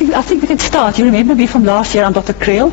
I think we can start. You remember me from last year, I'm Dr. Creel.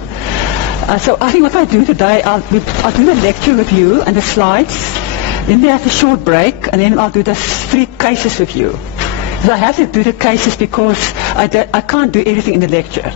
So I think what I do today, I'll do the lecture with you and the slides. Then we have a short break, and then I'll do the 3 cases with you. So I have to do the cases because I can't do everything in the lecture.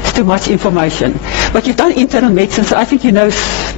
It's too much information. But you've done internal medicine, so I think you know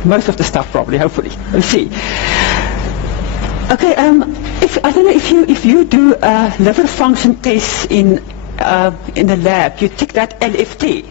most of the stuff probably, hopefully. We'll see. Okay, I don't know if you do a liver function test in the lab, you tick that LFT.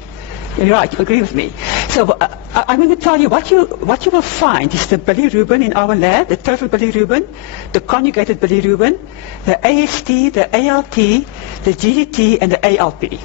You're right, you agree with me. So I'm going to tell you what you will find is the bilirubin in our lab, the total bilirubin, the conjugated bilirubin, the AST, the ALT, the GGT, and the ALP.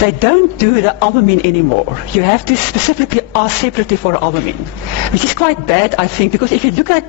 They don't do the albumin anymore. You have to specifically ask separately for albumin, which is quite bad, I think, because if you look at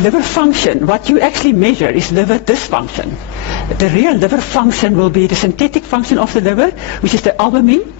liver function, what you actually measure is liver dysfunction. The real liver function will be the synthetic function of the liver, which is the albumin,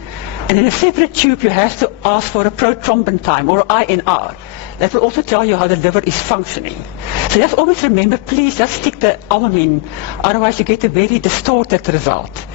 and in a separate tube you have to ask for a prothrombin time, or INR. That will also tell you how the liver is functioning. So just always remember, please just stick the albumin, otherwise you get a very distorted result.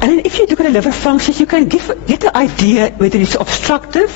And then if you look at the liver functions, you can get the idea whether it's obstructive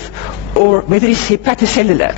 or whether it's hepatocellular.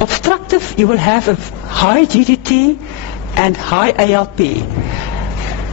Obstructive, you will have a high GGT and high ALP.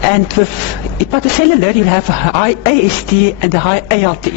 And with hepatocellular, you'll have a high AST and a high ALT.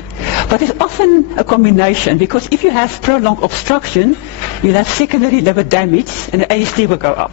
But it's often a combination, because if you have prolonged obstruction, you'll have secondary liver damage and the AST will go up.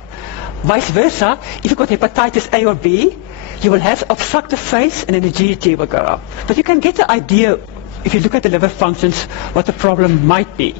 Vice versa, if you've got hepatitis A or B, you will have obstructive phase and then the GGT will go up. But you can get the idea, if you look at the liver functions, what the problem might be.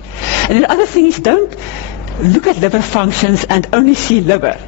And the other thing is, don't look at liver functions and only see liver.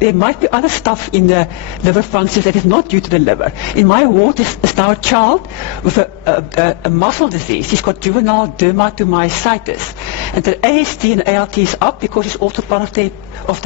There might be other stuff in the liver functions that is not due to the liver. In my ward is now a child with a muscle disease. He's got juvenile dermatomyositis. And the AST and ALT is up because it's also part of the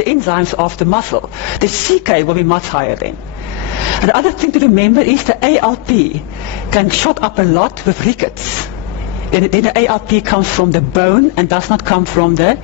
enzymes of the muscle. The CK will be much higher then. And the other thing to remember is the ALP can shot up a lot with rickets. Then the ALP comes from the bone and does not come from the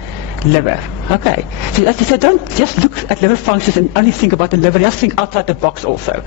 liver. Okay. So don't just look at liver functions and only think about the liver, just think outside the box also.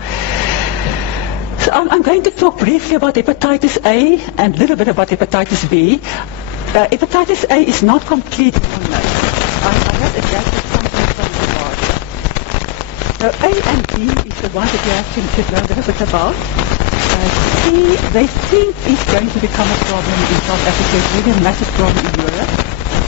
So I'm going to talk briefly about hepatitis A and a little bit about hepatitis B. Hepatitis A is not completely unknown. I have adapted something from the body. So A and B is the one that you have to learn a little bit about. C, they think is going to become a problem in South Africa. It's really a massive problem in Europe.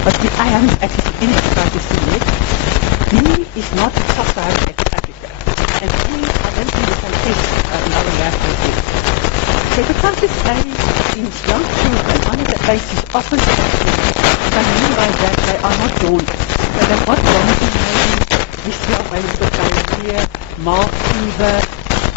But I haven't actually seen any hepatitis C yet. B is not in sub-Saharan Africa. And C, I don't think we can test in our lab like this. So hepatitis A in young children under the age is often what I mean by that, they are not jaundiced. So they're not vomiting, maybe history of diarrhea, mild fever,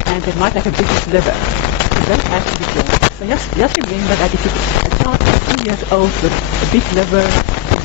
and they might have a biggish liver. You don't have to be jaundiced. So just remember that if a child is 2 years old with a big liver,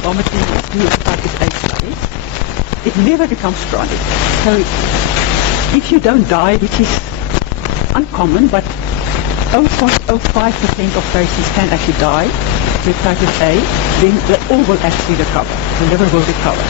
vomiting, let's do hepatitis A studies, it never becomes chronic. So if you don't die, which is uncommon, but 0.05% of patients can actually die with hepatitis A, then they all will actually recover. The liver will recover.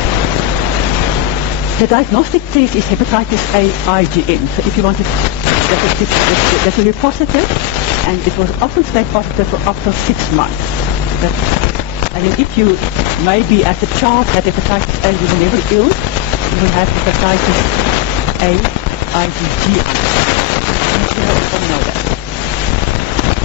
The diagnostic test is hepatitis A IgM. So if you want to, that will be positive, and it will often stay positive for up to 6 months. And then if you maybe as a child had hepatitis A, you were never ill, you will have hepatitis A IgG. Know that.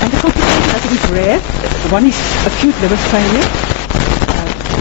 And the complications are a bit rare. One is acute liver failure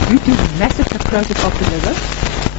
due to massive necrosis of the liver,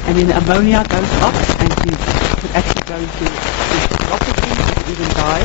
and then the ammonia goes up, and you could actually go into nephropathy, you could even die.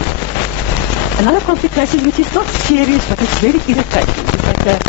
Another complication, which is not serious but it's very irritating, is that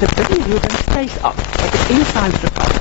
the bilirubin stays up, but the enzymes recover.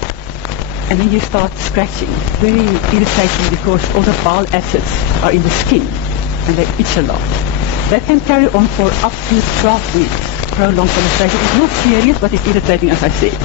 And then you start scratching. Very irritating because all the bile acids are in the skin and they itch a lot. That can carry on for up to 12 weeks. Prolonged penetration. It's not serious, but it's irritating, as I said.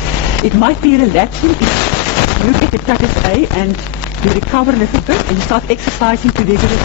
It might be relaxing if you get hepatitis A and you recover a little bit and you start exercising regularly,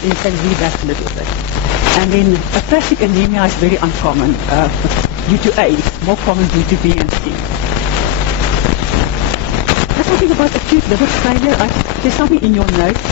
then you can relapse a little bit. And then aplastic anemia is very uncommon due to A. It's more common due to B and C. Let's talk about acute liver failure. There's something in your notes.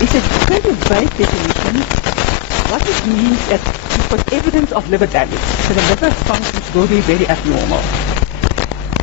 It's a very vague definition. What it means is you've got evidence of liver damage. So the liver functions will be very abnormal.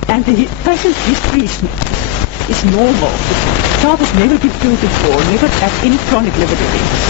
And the patient's history is normal. The child has never been killed before, never had any chronic liver disease.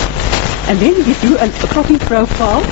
And then we do a clotting profile,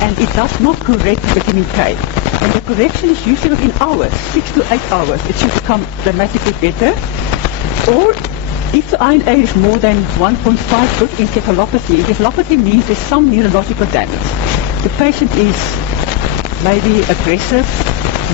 and it does not correct vitamin K. And the correction is usually within hours, 6 to 8 hours. It should become dramatically better. Or if the iron A is more than 1.5 good encephalopathy, encephalopathy means there's some neurological damage. The patient is maybe aggressive,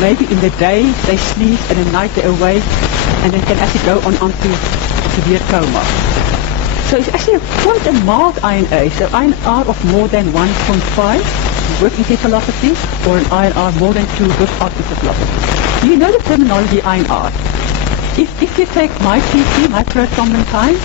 maybe in the day they sleep and at night they're awake, and they can actually go onto severe coma. So it's actually quite a mild iron A. So iron R of more than 1.5 with encephalopathy, or an iron R more than 2 without encephalopathy. Do you know the terminology iron R? If you take my PT, my prothrombin time,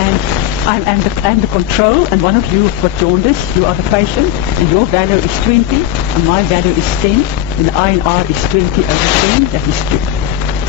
and I'm the control, and one of you have got jaundice, you are the patient, and your value is 20, and my value is 10, and the iron R is 20 over 10, that is 2.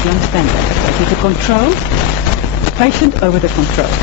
You understand that? Okay. So the control, patient over the control.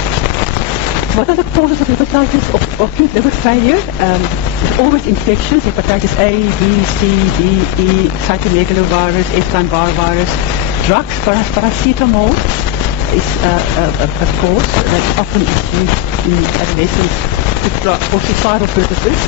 What are the causes of hepatitis, of acute liver failure? It's always infections, hepatitis A, B, C, D, E, cytomegalovirus, Epstein-Barr virus. Drugs, paracetamol is a cause that often is used in adolescents for suicidal purposes.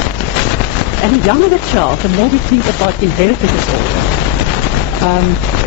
And the younger the child, the more we think about inherited disorder.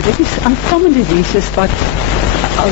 This is uncommon diseases, but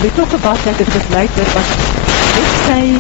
we'll talk about that a bit later. But let's say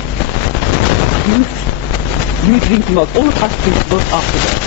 you drink milk. All of us drink milk after that.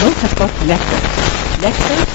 Milk has got lactose. Lactose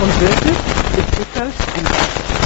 converted to glucose and galactose.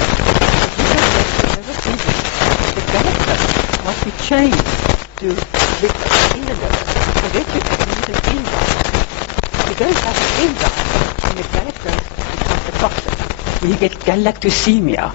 The galactose must be changed to glucose in the liver. So that you can use an enzyme. If you don't have an enzyme, then the galactose becomes a toxin. You get galactosemia.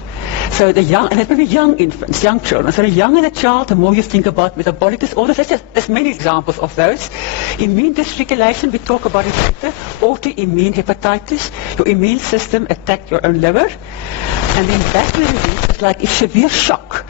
So the young, and it's very young infants, young children. So the younger the child, the more you think about metabolic disorders. There's many examples of those. Immune dysregulation, we talk about it later. Autoimmune hepatitis, your immune system attacked your own liver. And then vascular disease is like severe shock.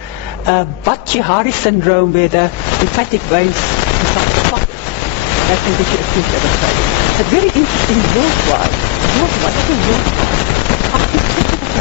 Budd-Chiari syndrome, where the lymphatic veins become clotted. That can get you acute liver failure. It's very interesting worldwide. Up to 60%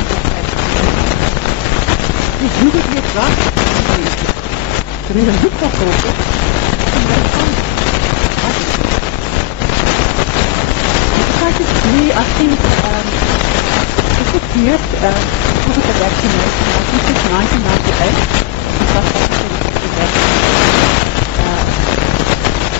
if you would be a drug, so there's a loophole for it, and very fun. Hepatitis B, I think, disappeared because of the vaccination. I think it's 1998.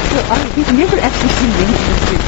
So we've never actually seen many instances.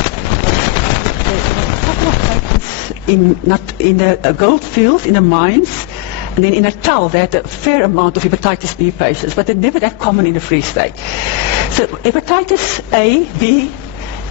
There were a couple of patients in the gold fields, in the mines, and then in Natal, they had a fair amount of hepatitis B patients, but they're never that common in the Free State. So hepatitis A, B,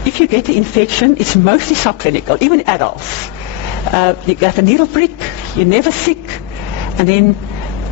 if you get the infection, it's mostly subclinical, even adults. You get a needle prick, you're never sick, and then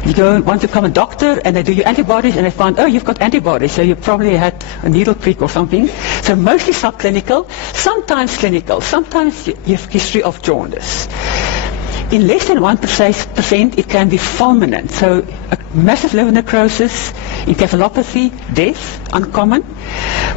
you go want to become a doctor, and they do your antibodies, and they find, oh, you've got antibodies, so you probably had a needle prick or something. So mostly subclinical, sometimes clinical, sometimes you have history of jaundice. In less than 1%, it can be fulminant, so a massive liver necrosis, encephalopathy, death, uncommon.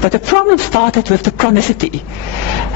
But the problem started with the chronicity.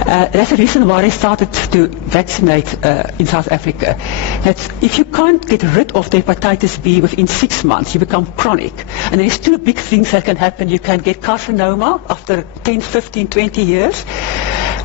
That's the reason why they started to vaccinate in South Africa. That's if you can't get rid of the hepatitis B within 6 months, you become chronic. And there's two big things that can happen. You can get carcinoma after 10, 15, 20 years,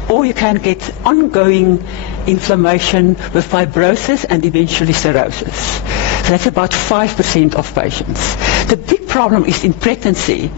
or you can get ongoing inflammation with fibrosis and eventually cirrhosis. So that's about 5% of patients. The big problem is in pregnancy.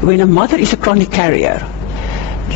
When a mother is a chronic carrier,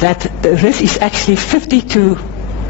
that the risk is actually 50 to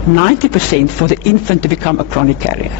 90% for the infant to become a chronic carrier.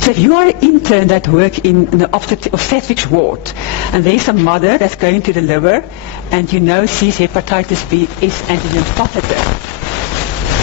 So if you are an intern that works in the obstetrics ward, and there's a mother that's going to deliver, and you know she's hepatitis B is antigen positive,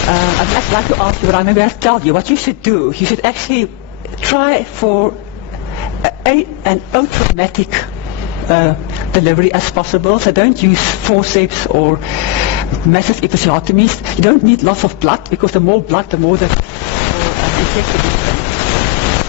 I'd just like to ask you, but I maybe I'll tell you what you should do. You should actually try for an automatic delivery as possible. So don't use forceps or massive episiotomies. You don't need lots of blood, because the more blood, the more the infected infant.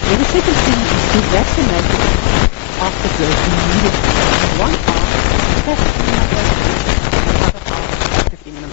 Then the second thing is to vaccinate after birth immediately. One arm,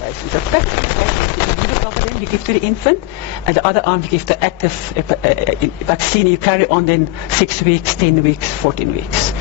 vaccination. So passive immunization is the immunoglobulin you give to the infant, and the other arm you give the active vaccine. You carry on then 6 weeks, 10 weeks, 14 weeks.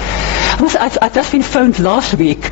I've just been phoned last week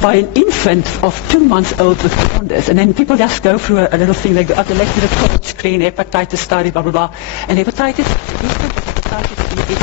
by an infant of 2 months old with jaundice, and then people just go through a little thing, like the let's do the COVID screen, hepatitis study, blah blah blah, and hepatitis, infant with hepatitis B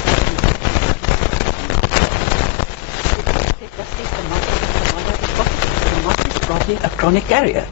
is probably a chronic carrier.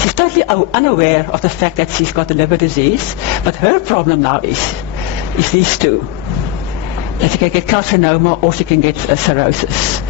She's totally unaware of the fact that she's got a liver disease, but her problem now is these two. That she can get carcinoma or she can get cirrhosis.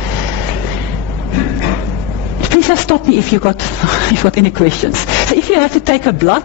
Please just stop me if you've got any questions. So if you have to take a blood,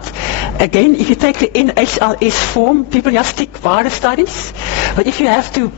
again, if you take the NHLS form, people just stick virus studies. But if you have to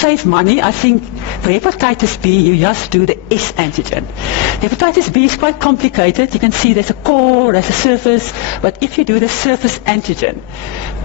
save money, I think for hepatitis B, you just do the S antigen. Hepatitis B is quite complicated. You can see there's a core, there's a surface, but if you do the surface antigen,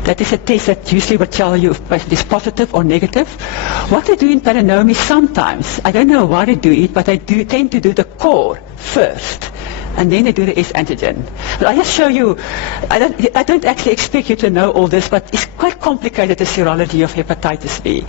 that is a test that usually will tell you if it is positive or negative. What they do in Pananomie sometimes, I don't know why they do it, but they tend to do the core first, and then they do the S antigen. But I just show you, I don't actually expect you to know all this, but it's quite complicated, the serology of hepatitis B.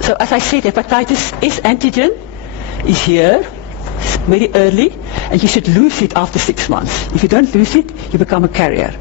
So as I said, hepatitis S antigen is here, very early, and you should lose it after 6 months. If you don't lose it, you become a carrier.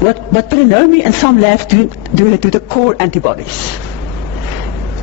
What Pananomie and some labs do the core antibodies,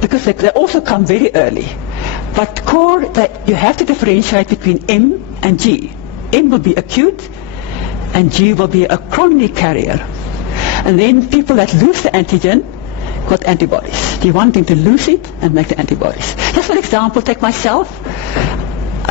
because they also come very early. But core, you have to differentiate between M and G. M will be acute, and G will be a chronic carrier. And then people that lose the antigen got antibodies. Do you want them to lose it and make the antibodies? Just for example, take myself.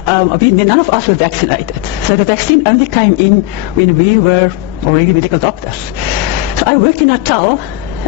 None of us were vaccinated. So the vaccine only came in when we were already medical doctors. So I worked in Natal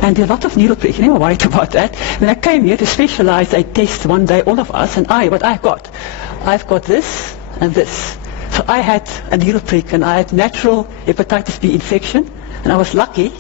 and did a lot of needle pricks. Never worried about that. When I came here to specialize, I test one day all of us, and I've got this and this. So I had a needle prick, and I had natural hepatitis B infection, and I was lucky.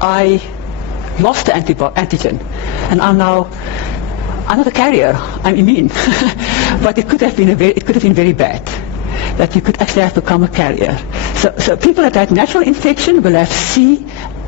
I lost the antigen, and I'm not a carrier. I'm immune. But it could have been very bad, that you could actually have become a carrier. So people that had natural infection will have C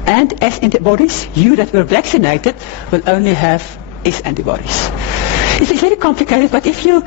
and S antibodies. You that were vaccinated will only have S antibodies. It's very complicated, but if you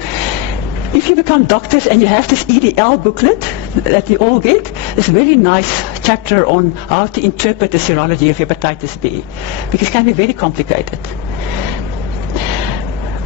become doctors and you have this EDL booklet that we all get, there's a very nice chapter on how to interpret the serology of hepatitis B, because it can be very complicated.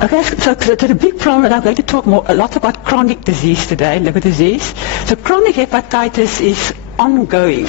Okay, so the big problem, and I'm going to talk a lot about chronic disease today, liver disease. So chronic hepatitis is ongoing,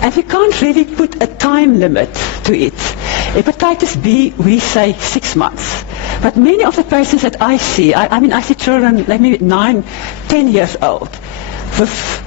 and we can't really put a time limit to it. Hepatitis B, we say 6 months. But many of the patients that I see, I see children like maybe 9, 10 years old with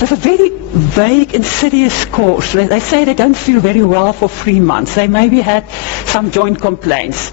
a very vague, insidious course. They say they don't feel very well for 3 months. They maybe had some joint complaints.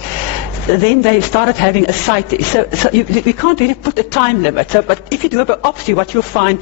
Then they started having ascites. So we can't really put a time limit. But if you do a biopsy, what you'll find,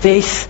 there's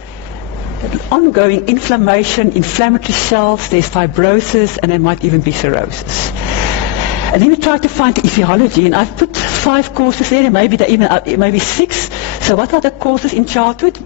ongoing inflammation, inflammatory cells, there's fibrosis, and there might even be cirrhosis. And then we try to find the etiology, and I've put 5 causes there, and maybe 6. So what are the causes in childhood?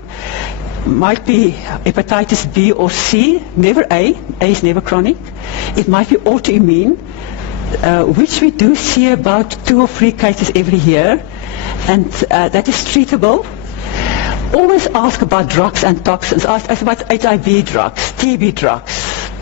Might be hepatitis B or C, never A. A is never chronic. It might be autoimmune, which we do see about 2 or 3 cases every year, and that is treatable. Always ask about drugs and toxins. Ask about HIV drugs, TB drugs,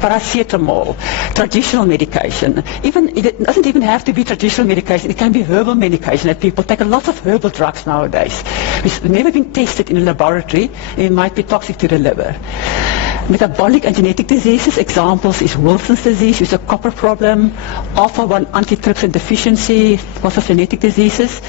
paracetamol, traditional medication. It doesn't even have to be traditional medication. It can be herbal medication. That people take a lot of herbal drugs nowadays, which have never been tested in a laboratory, and it might be toxic to the liver. Metabolic and genetic diseases, examples is Wilson's disease, which is a copper problem, alpha-1 antitrypsin deficiency, lots of genetic diseases,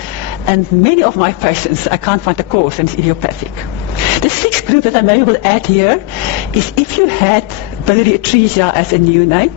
and many of my patients, I can't find the cause, and it's idiopathic. The 6th group that I may will add here is if you had biliary atresia as a neonate,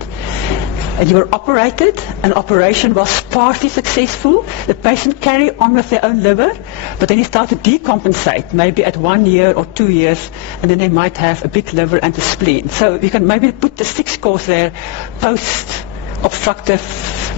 and you were operated, and operation was partially successful, the patient carried on with their own liver, but then he started to decompensate, maybe at 1 year or 2 years, and then they might have a big liver and a spleen. So you can maybe put the 6th cause there, post-obstructive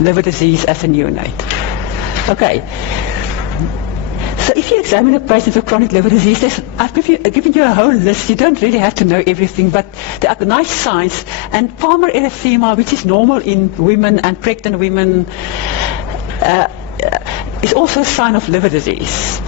liver disease as a neonate. Okay. So if you examine a patient with chronic liver disease, I've given you a whole list. You don't really have to know everything, but there are nice signs. And palmar erythema, which is normal in women and pregnant women, is also a sign of liver disease.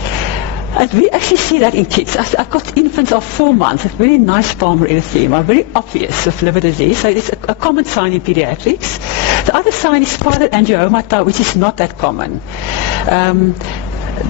And we actually see that in kids. I've got infants of 4 months, with very nice palmar erythema, very obvious of liver disease. So it's a common sign in pediatrics. The other sign is spotted angiomata, which is not that common.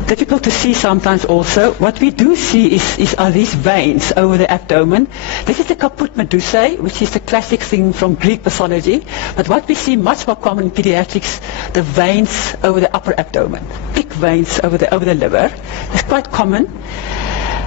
Difficult to see sometimes also. What we do see are these veins over the abdomen. This is the caput medusae, which is the classic thing from Greek pathology. But what we see much more common in pediatrics, the veins over the upper abdomen. Big veins over the liver. It's quite common.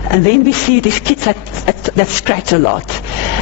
And then we see these kids that scratch a lot.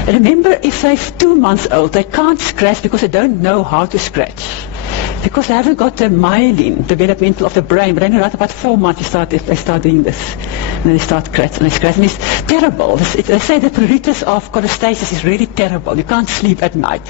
And remember, if they're 2 months old, they can't scratch because they don't know how to scratch. Because they haven't got the myelin, developmental of the brain, but then around about 4 months they start doing this. And then they start scratching, and it's terrible. They say the pruritus of cholestasis is really terrible. You can't sleep at night.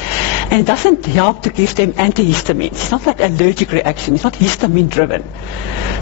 And it doesn't help to give them antihistamines. It's not like allergic reaction. It's not histamine driven.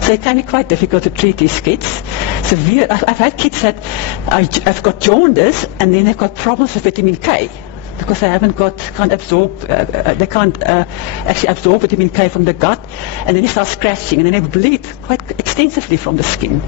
So it can be quite difficult to treat these kids. Severe. I've had kids that have got jaundice and then they've got problems with vitamin K. Because they can't actually absorb vitamin K from the gut, and then they start scratching, and then they bleed quite extensively from the skin.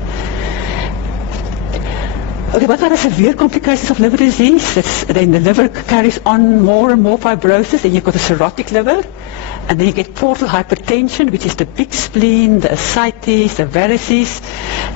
Okay, what are the severe complications of liver disease? Then the liver carries on more and more fibrosis, and you've got a cirrhotic liver, and then you get portal hypertension, which is the big spleen, the ascites, the varices,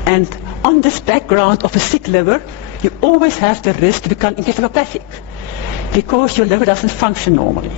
and on this background of a sick liver, you always have the risk to become encephalopathic, because your liver doesn't function normally.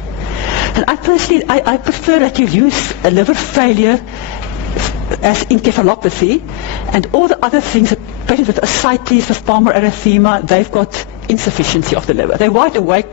And I personally, I prefer that you use a liver failure as encephalopathy, and all the other things, patients with ascites, with palmar erythema, they've got insufficiency of the liver. They're wide awake,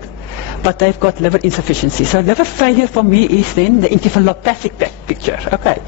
but they've got liver insufficiency. So liver failure for me is then the encephalopathic picture. Okay.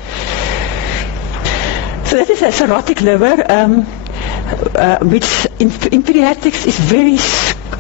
So that is a cirrhotic liver, which in pediatrics is very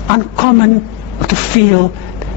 uncommon to feel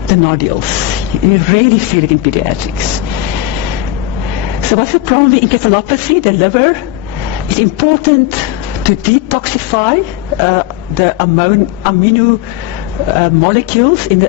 the nodules. You rarely feel it in pediatrics. So what's the problem with encephalopathy? The liver is important to detoxify the amino molecules and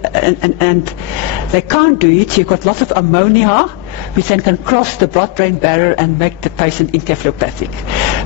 they can't do it. You've got lots of ammonia which then can cross the blood-brain barrier and make the patient encephalopathic.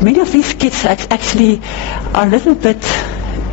Many of these kids actually are a little bit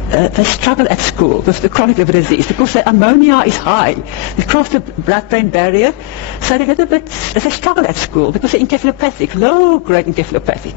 they struggle at school with the chronic liver disease because the ammonia is high. They cross the blood-brain barrier, so they struggle at school because they're encephalopathic, low-grade encephalopathic.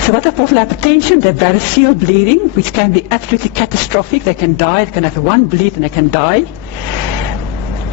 So what are portal hypertension? The variceal bleeding, which can be absolutely catastrophic. They can die. They can have one bleed and they can die.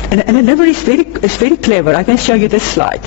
And the liver is very clever. I can show you this slide.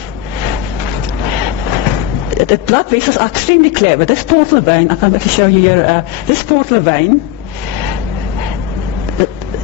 The blood vessels are extremely clever. This portal vein, I can actually show you here, this portal vein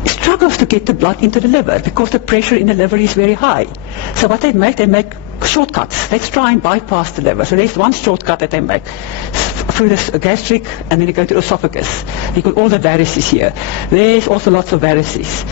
struggles to get the blood into the liver because the pressure in the liver is very high. So what they make shortcuts. Let's try and bypass the liver. So there's one shortcut that they make through the gastric, and then you go to the esophagus. You got all the varices here. There's also lots of varices.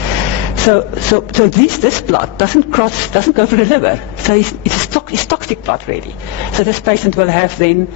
So this blood doesn't go through the liver. So it's toxic blood really. So this patient will have then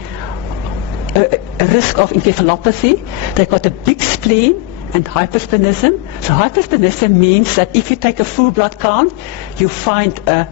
a risk of encephalopathy. They've got a big spleen and hypersplenism. So hypersplenism means that if you take a full blood count, you find a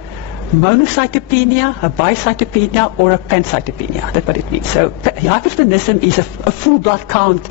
monocytopenia, a bicytopenia, or a pancytopenia. That's what it means. So hypersplenism is a full blood count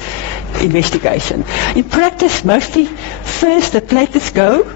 investigation. In practice, mostly first the platelets go,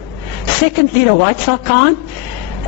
secondly the white cell count,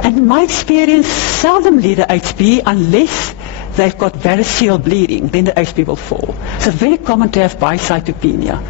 and in my experience, seldomly the HB unless they've got variceal bleeding, then the HB will fall. So it's very common to have bicytopenia.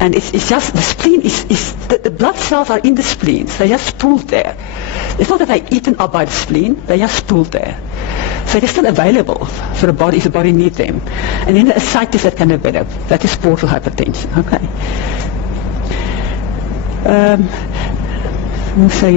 And it's just, the spleen the blood cells are in the spleen, so they're just pooled there. It's not that they're eaten up by the spleen, they're just pooled there. So they're still available for the body if the body needs them. And then the ascites that can develop, that is portal hypertension. Okay. So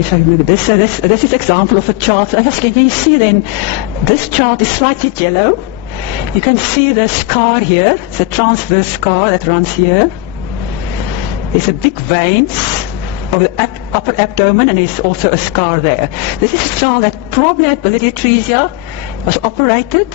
this is example of a chart. Can you see then, this chart is slightly yellow. You can see the scar here. It's a transverse scar that runs here. There's a big veins of the upper abdomen, and there's also a scar there. This is a child that probably had biliary atresia, was operated,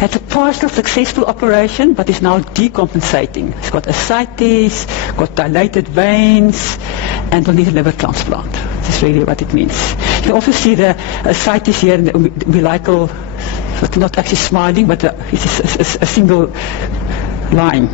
had a partial successful operation, but is now decompensating. It's got ascites, got dilated veins, and will need a liver transplant. That's really what it means. You can also see the ascites here in the umbilical, it's not actually smiling, but it's a single line.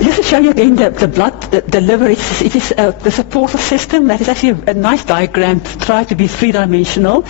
Just to show you again the blood, the liver, there's a portal system. That is actually a nice diagram to try to be three-dimensional.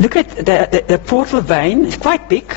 Look at the portal vein. It's quite big,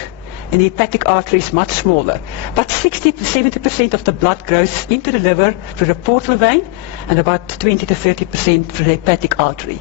and the hepatic artery is much smaller. But 60 to 70% of the blood goes into the liver through the portal vein, and about 20 to 30% through the hepatic artery.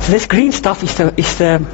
So this green stuff is the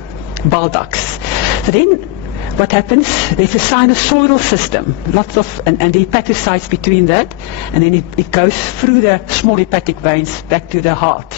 bile ducts. So then what happens, there's a sinusoidal system, lots of, and the hepatocytes between that, and then it goes through the small hepatic veins back to the heart.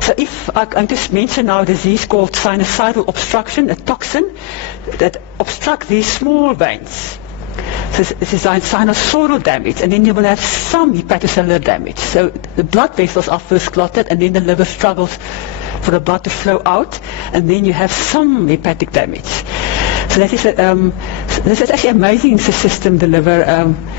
So if I just mention now a disease called sinusoidal obstruction, a toxin that obstructs these small veins. So this is sinusoidal damage, and then you will have some hepatocellular damage. So the blood vessels are first clotted, and then the liver struggles for the blood to flow out, and then you have some hepatic damage. So that is this is actually amazing in the system, the liver,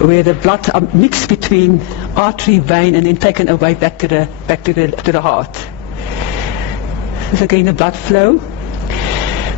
where the blood are mixed between artery, vein, and then taken away back to the heart. This is again the blood flow.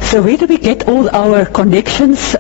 So where do we get all our connections?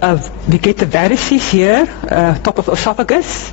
We get the varices here, top of esophagus.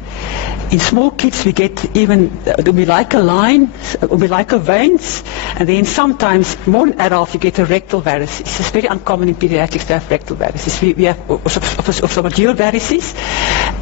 In small kids we get even the umbilical line, umbilical veins, and then sometimes more in adults you get the rectal varices. It's very uncommon in pediatrics to have rectal varices. We have esophageal varices,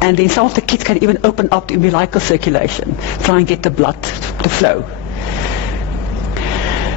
and then some of the kids can even open up the umbilical circulation, try and get the blood to flow.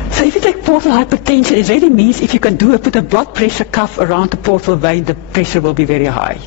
So if you take portal hypertension, it really means if you can put a blood pressure cuff around the portal vein, the pressure will be very high.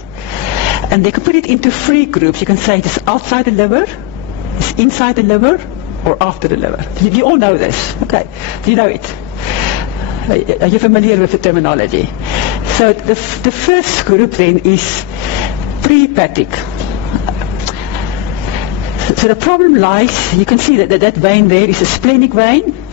And they can put it into three groups. You can say it's outside the liver, it's inside the liver, or after the liver. You all know this. Okay, you know it. Are you familiar with the terminology? So the first group then is pre-hepatic. So the problem lies, you can see that vein there is a splenic vein,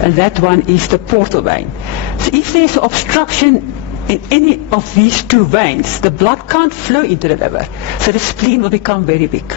and that one is the portal vein. So if there's obstruction in any of these two veins, the blood can't flow into the liver, so the spleen will become very big.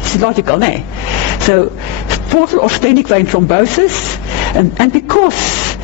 It's logical, no? So portal or splenic vein thrombosis, and because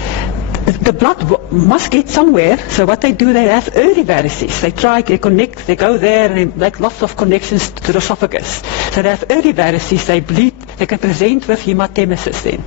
the blood must get somewhere, so what they do, they have early varices. They connect, they go there and they make lots of connections to the esophagus. So they have early varices, they bleed, they can present with hematemesis then.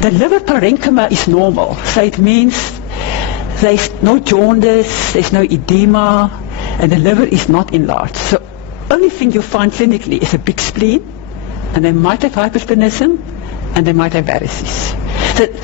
The liver parenchyma is normal, so it means there's no jaundice, there's no edema, and the liver is not enlarged. So only thing you find clinically is a big spleen, and they might have hypersplenism, and they might have varices.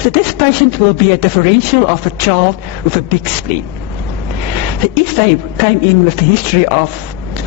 So this patient will be a differential of a child with a big spleen. So if they came in with a history of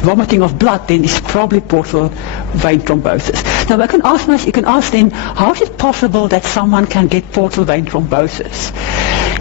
vomiting of blood, then it's probably portal vein thrombosis. Now you can ask then, how is it possible that someone can get portal vein thrombosis?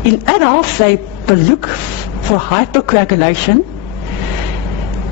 In adults, they look for hypercoagulation,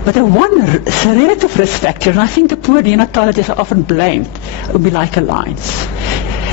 but the one relative risk factor, and I think the poor neonatologists are often blamed, umbilical lines.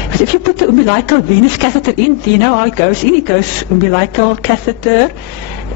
But if you put the umbilical venous catheter in, do you know how it goes in? It goes umbilical catheter,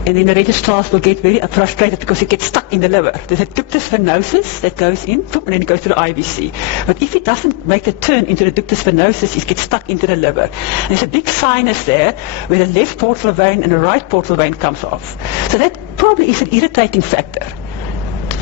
and then the registrars will get very frustrated because it gets stuck in the liver. There's a ductus venosus that goes in, and then it goes to the IVC. But if it doesn't make the turn into the ductus venosus, it gets stuck into the liver. And there's a big sinus there where the left portal vein and the right portal vein comes off. So that probably is an irritating factor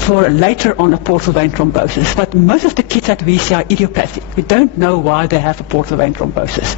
for later on a portal vein thrombosis. But most of the kids that we see are idiopathic. We don't know why they have a portal vein thrombosis.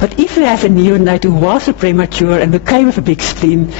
But if we have a neonate who was a premature and who came with a big spleen,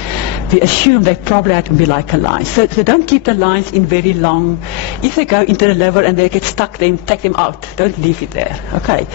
we assume they probably had umbilical lines. So don't keep the lines in very long. If they go into the liver and they get stuck, then take them out. Don't leave it there. Okay.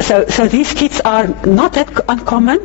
So these kids are not that uncommon,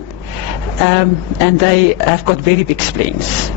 and they have got very big spleens.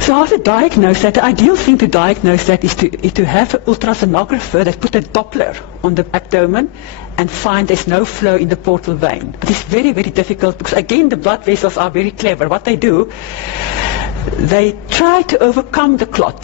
So how to diagnose that? The ideal thing to diagnose that is to have an ultrasonographer that put a Doppler on the abdomen and find there's no flow in the portal vein. But it's very, very difficult because, again, the blood vessels are very clever. What they do, they try to overcome the clot.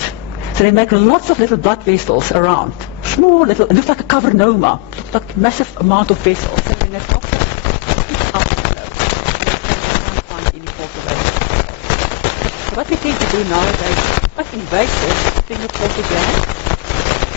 So they make lots of little blood vessels around. Small little, it looks like a cavernoma. It looks like a massive amount of vessels. So then they what we tend to do nowadays, quite invasive, thing of portogram.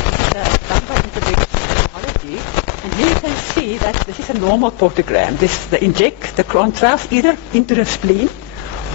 This is done by interventional physiology. And here you can see that this is a normal portogram. They inject the contrast either into the spleen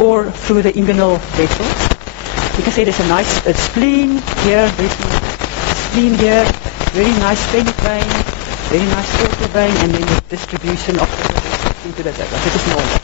or through the inguinal vessels. You can see there's a nice spleen here, there's a spleen here, very nice splenic vein, very nice portal vein, and then the distribution of the vessels into the liver. This is normal.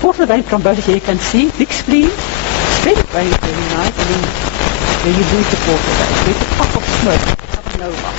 Portal vein thrombosis here you can see, big spleen, splenic vein is very nice, and then you lose the portal vein. There's a puff of smoke, capnoma.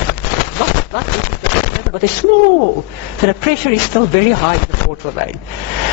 But they're small, so the pressure is still very high in the portal vein.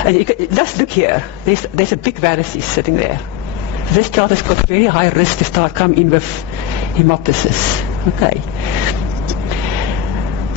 And you can, just look here, there's a big varices sitting there. This child has got very high risk to start come in with hemoptysis. Okay.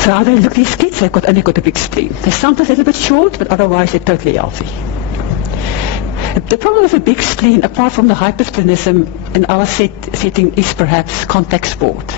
So how they look, these kids, they've only got a big spleen. They're sometimes a little bit short, but otherwise they're totally healthy. The problem with a big spleen, apart from the hypersplenism in our setting, is perhaps contact sport.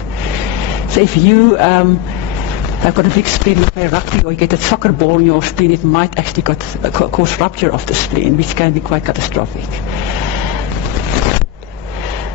So if you have got a big spleen, you play rugby or you get a soccer ball in your spleen, it might actually cause rupture of the spleen, which can be quite catastrophic.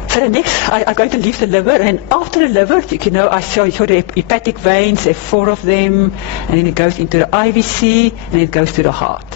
So the next, I'm going to leave the liver, and after the liver, you know, I show the hepatic veins, there are 4 of them, and then it goes into the IVC, and it goes to the heart.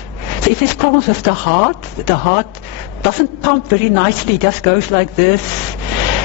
So if there's problems with the heart doesn't pump very nicely, it just goes like this,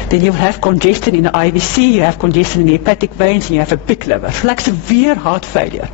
then you have congestion in the IVC, you have congestion in the hepatic veins, and you have a big liver. So like severe heart failure.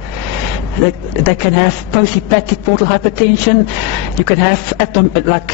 They can have post-hepatic portal hypertension. You can have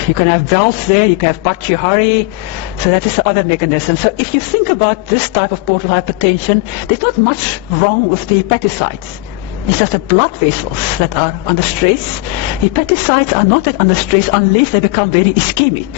you can have valves there. You can have Buchiari. So that is the other mechanism. So if you think about this type of portal hypertension, there's not much wrong with the hepatocytes. It's just the blood vessels that are under stress. Hepatocytes are not that under stress unless they become very ischemic.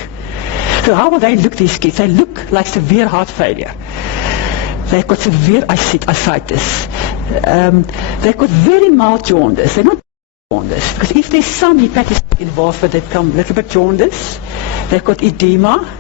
So how will they look, these kids? They look like severe heart failure. They've got severe ascites. They've got very mild jaundice. They're not jaundice, because if there's some hepatocyte involved, they become a little bit jaundice. They've got edema.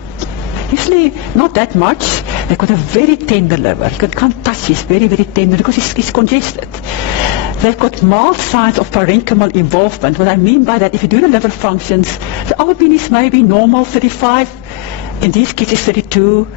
Usually not that much. They've got a very tender liver. You can't touch it. It's very, very tender because it's congested. They've got mild signs of parenchymal involvement. What I mean by that, if you do the liver functions, the albumin is maybe normal, 35. In these kids it's 32.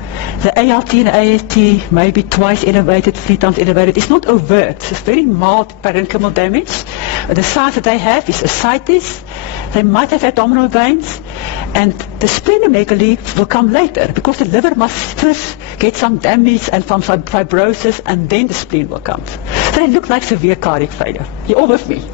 The ALT and AST may be twice elevated, 3 times elevated. It's not overt. It's very mild parenchymal damage. The signs that they have is ascites. They might have abdominal veins. And the splenomegaly will come later, because the liver must first get some damage and some fibrosis, and then the spleen will come. So they look like severe cardiac failure. You all with me?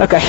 Okay.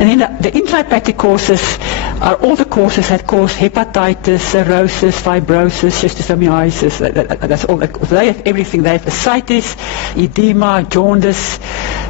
And then the intrahepatic causes are all the causes that cause hepatitis, cirrhosis, fibrosis, schistosomiasis. That's all. They have everything. They have ascites, edema, jaundice,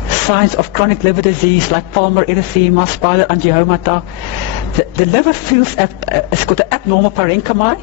signs of chronic liver disease like palmar erythema, spiral angiomata. The liver feels it's got an abnormal parenchyma.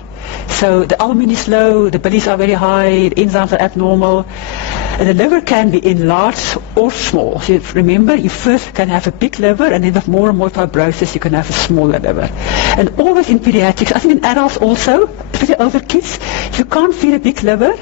So the albumin is low, the bilies are very high, the enzymes are abnormal. And the liver can be enlarged or small. So remember, you first can have a big liver, and then with more and more fibrosis, you can have a smaller liver. And always in pediatrics, I think in adults also, especially older kids, if you can't feed a big liver,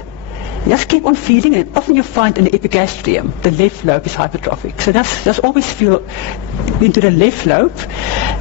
just keep on feeding, and often you find in the epigastrium, the left lobe is hypertrophic. So just always feel into the left lobe,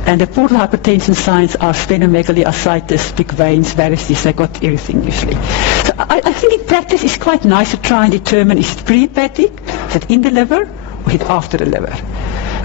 and the portal hypertension signs are splenomegaly, ascites, big veins, varices. They got everything usually. So I think in practice it's quite nice to try and determine, is it pre-hepatic, is it in the liver, or is it after the liver?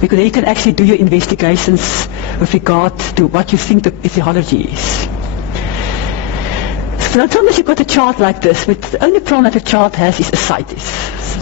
Because then you can actually do your investigations with regard to what you think the etiology is. So sometimes you've got a chart like this, but the only problem that the chart has is ascites.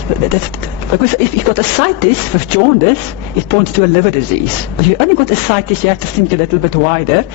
Because if you've got ascites with jaundice, it points to a liver disease. If you've only got ascites, you have to think a little bit wider.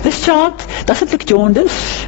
This chart doesn't look jaundice.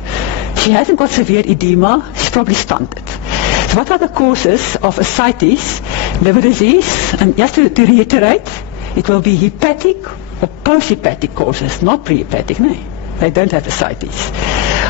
She hasn't got severe edema. She's probably stunted. So what are the causes of ascites, liver disease? And just to reiterate, it will be hepatic or post-hepatic causes, not pre-hepatic. No, they don't have ascites.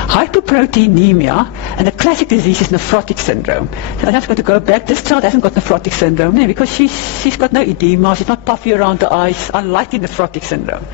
Hyperproteinemia, and the classic disease is nephrotic syndrome. So I just got to go back. This child hasn't got nephrotic syndrome, no, because she's got no edema, she's not puffy around the eyes, unlike the nephrotic syndrome.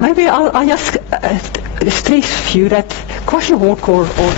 Maybe I'll just stress to you that kwashiorkor or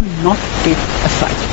do not get ascites.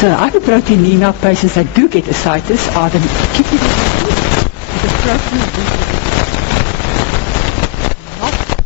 So hyperproteinemia patients that do get ascites are the kidney disease, the protein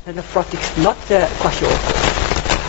the nephrotics, not the kwashiorkor.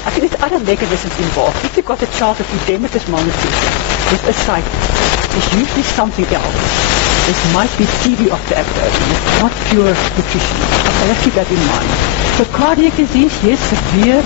I think there's other mechanisms involved. If you've got a child with edematous malnutrition, with ascites, there's usually something else. This might be TB of the abdomen. It's not pure nutrition. Okay, let's keep that in mind. So cardiac disease, yes, severe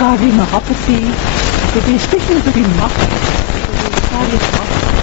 cardiomyopathy. It could be especially to be muffled. It could be cardiac muffled.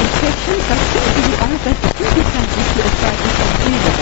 Infections, I think to be honest, I think you can give you a practice of breathing.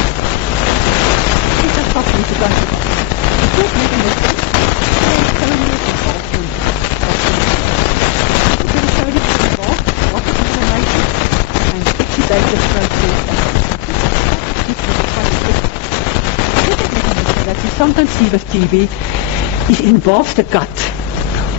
It's just possible to go to the first mechanism, peritoneal convulsion. Peritoneal involved lots of inflammation and exudative process that you sometimes see with TB, it involves the gut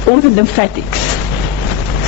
or the lymphatics.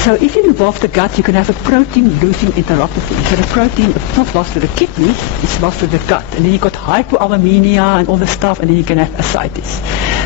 So if it involves the gut, you can have a protein-losing enteropathy. So the protein is not lost to the kidneys, it's lost to the gut. And then you've got hypoalbuminemia and all the stuff, and then you can have ascites.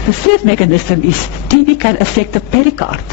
The third mechanism is TB can affect the pericard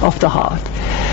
of the heart.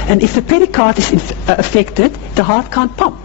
And if the pericard is affected, the heart can't pump.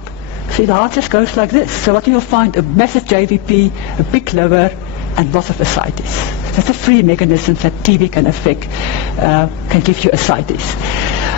So the heart just goes like this. So what you'll find, a massive JVP, a big liver, and lots of ascites. That's the three mechanisms that TB can affect, can give you ascites.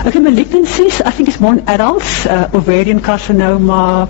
Okay, malignancies, I think it's more in adults, ovarian carcinoma,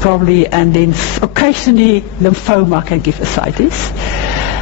probably, and then occasionally lymphoma can give ascites.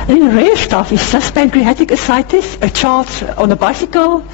And then rare stuff is just pancreatic ascites, a child on a bicycle,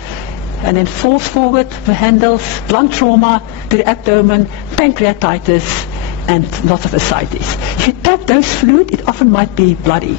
and then falls forward, the handles, blunt trauma to the abdomen, pancreatitis, and lots of ascites. If you tap those fluid, it often might be bloody.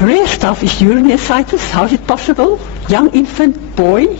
Rare stuff is urinary ascites. How is it possible? Young infant boy.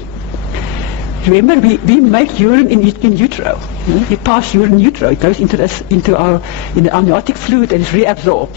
Remember, we make urine in utero. You pass urine in utero. It goes into the amniotic fluid and is reabsorbed.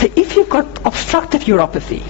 So if you've got obstructive uropathy,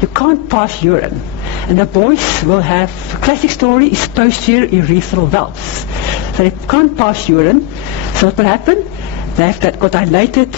you can't pass urine. And the boys will have, classic story is posterior urethral valves. So they can't pass urine. So what will happen? They have got dilated,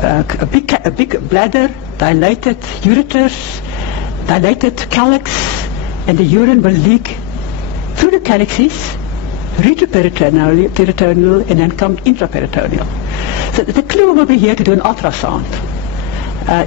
a big bladder, dilated ureters, dilated calyx, and the urine will leak through the calyxes, reach the peritoneal, and then come intraperitoneal. So the clue will be here to do an ultrasound.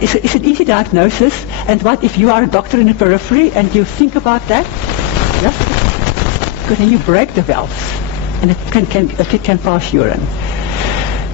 It's an easy diagnosis, and what if you are a doctor in the periphery and you think about that? Yes, because then you break the valves, and it can pass urine.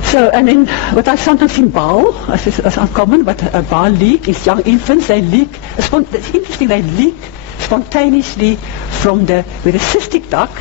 So, and then what I sometimes in bowel, as uncommon, but a bowel leak is young infants, they leak, it's interesting, they leak spontaneously from where the cystic duct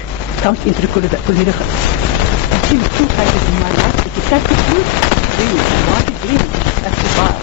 comes into the colitis. I've seen two cases in my life. If you tap the food, green, white is green, that's the bile.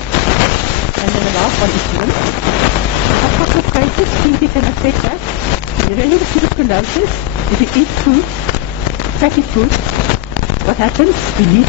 And then the last one is lymph. A couple of cases, TB can affect that. In the regular tuberculosis, if you eat food, fatty food, what happens? We need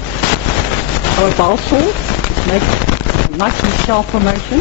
our bowel salts, which make a nice shell formation.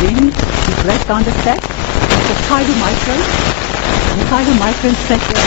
Then we break down the fat, the chylomicrons. And the chylomicrons take the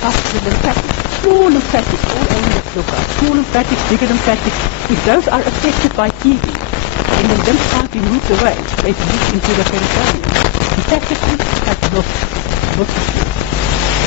stuff to the lymphatics, small lymphatics, all over the liver. Small lymphatics, bigger lymphatics. If those are affected by TB, then the lymph can't be moved away. It moves into the peritoneum. Effectively, that's not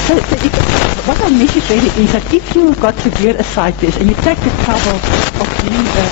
So what I mean really is that if you've got severe ascites and you take the trouble of doing the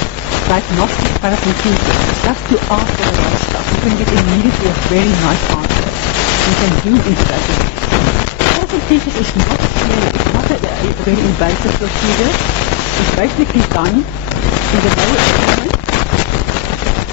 diagnostic paracentesis just to ask for the right stuff, you can get immediately a very nice answer. You can do into that. Paracentesis is not a very invasive procedure. It's basically done in the lower abdomen,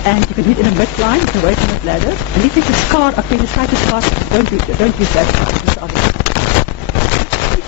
and you can do it in a midline, away from the bladder. And if it's a scar, appendicitis scar, don't use that scar. Use the other one.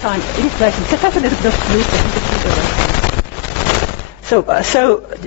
Any place, just have a little bit of fluid that you so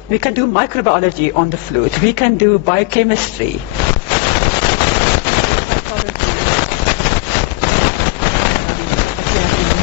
we can do microbiology on the fluid. We can do biochemistry.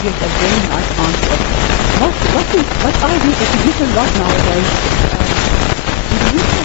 A very nice answer. What I do is we use a lot nowadays. We use the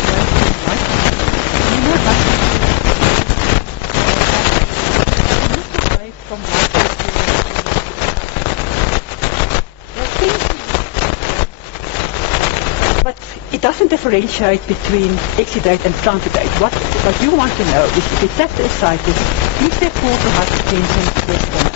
it doesn't differentiate between exudate and transudate. What you want to know is if you tap the ascites, is there portal hypertension response?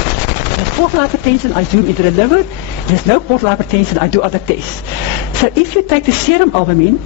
If there's portal hypertension, I zoom into the liver. If there's no portal hypertension, I do other tests. So if you take the serum albumin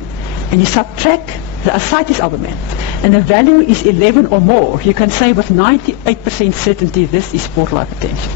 and you subtract the ascites albumin, and the value is 11 or more, you can say with 98% certainty this is portal hypertension.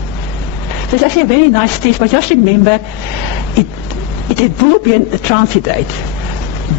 So it's actually a very nice test, but just remember it will be a transudate,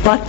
but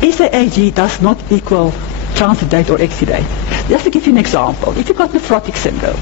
SAAG does not equal transudate or exudate. Just to give you an example, if you've got nephrotic syndrome,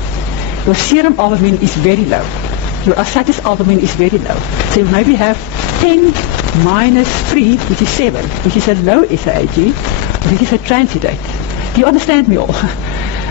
your serum albumin is very low. Your ascites albumin is very low. So you maybe have 10 minus 3, which is 7, which is a low SAAG, which is a transudate. Do you understand me all?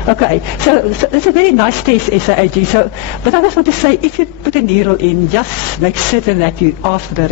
Okay, so it's a very nice test, SAAG. But I just want to say, if you put a needle in, just make certain that you ask for the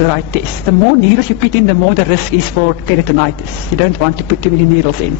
right test. The more needles you put in, the more the risk is for peritonitis. You don't want to put too many needles in.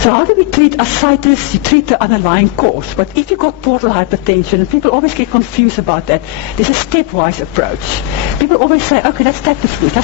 So how do we treat ascites? You treat the underlying cause. But if you've got portal hypertension, and people always get confused about that, there's a stepwise approach. People always say, okay, let's tap the fluid,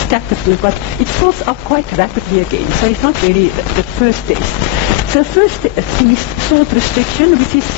but it fills up quite rapidly again. So it's not really the first test. So first thing is salt restriction, which is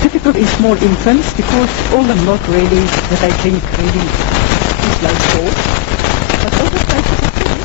difficult in small infants because all the milk really that they drink really is low salt. But also places of food,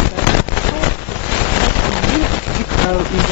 in the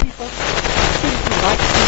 people seem to like to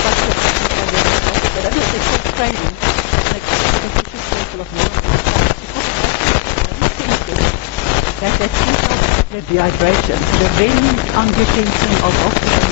but that is a training that the dehydration, the renal angiotensin of oxygen.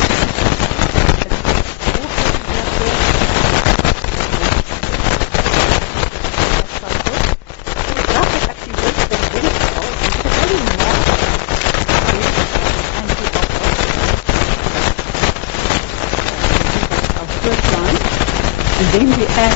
And then we add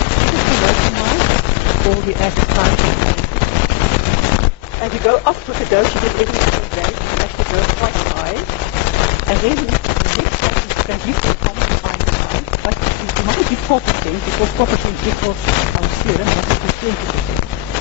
or we add the cyclophosphamide. And we go up with the dose you get every single day, you actually go quite high. And then the next step is you can give the common cyclophosphamide, but you must give 4% because 4% equals our serum, that is 20%.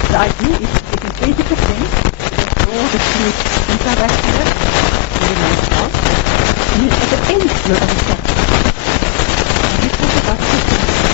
The idea is getting 20% to draw the fluid intravascular in the nice part. And then at the end you're at the top. And you talk about 50%.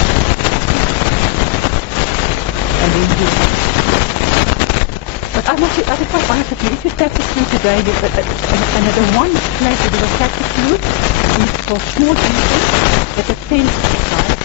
But I must be quite honest with you, if you tap the fluid today, and the one place that you will tap the fluid is for small infants that are 10 size.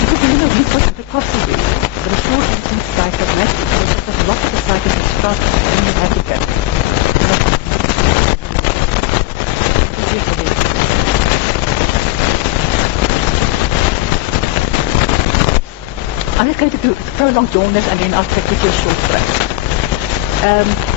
Because you know, we put the cost of it, but a small infant size of massive, because a lot of the cycles are started in Africa. I'm just going to do prolonged jaundice and then I'll take you to a short break.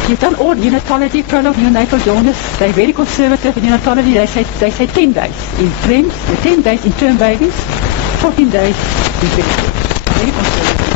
You've done all neonatology, prolonged neonatal jaundice. They're very conservative in neonatology. They say 10 days in twins, 10 days in term babies, 14 days in babies. Very conservative.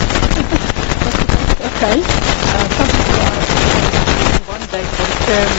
Okay. Some people are 1 day for the term,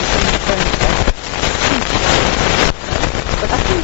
but I think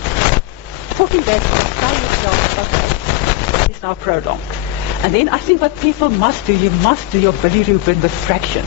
14 days for tell yourself, okay, it's now prolonged. And then I think what people must do, you must do your bilirubin with fractions.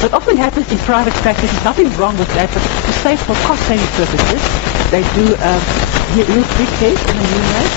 What often happens in private practice, there's nothing wrong with that, but to say for cost-saving purposes, they do real quick test in the neonate,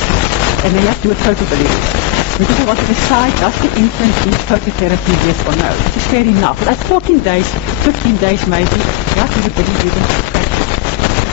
and they have to do a total bilirubin. Because they want to decide, does the infant need phototherapy, yes or no, which is fair enough. But at 14 days, 15 days maybe, you have to do the bilirubin with fractions.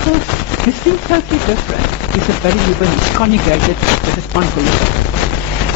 Because the thing totally different if the bilirubin is conjugated with a spondylolism.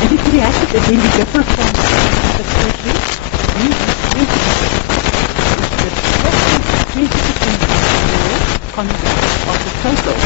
And if the acid is really different from the surgery, we use 20% conjugate of the total.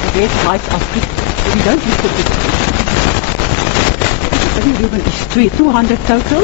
The red lights are critical. So we don't use the bilirubin is 200 total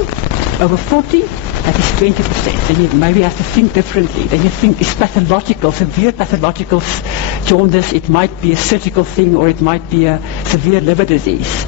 over 40, that is 20%. Then you maybe have to think differently. Then you think it's pathological, severe pathological jaundice. It might be a surgical thing or it might be a severe liver disease.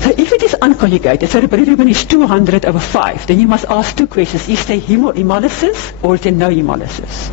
So if it is unconjugated, so the bilirubin is 200 over 5, then you must ask two questions. Is there hemolysis or is there no hemolysis?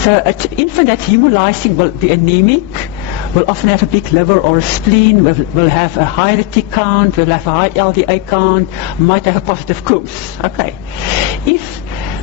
So an infant that's hemolyzing will be anemic, will often have a big liver or a spleen, will have a high retic count, will have a high LDA count, might have a positive Coombs. Okay. If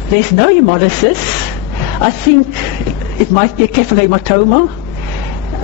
there's no hemolysis, I think it might be a cephalhematoma.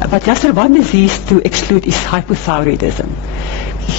But just one disease to exclude is hypothyroidism.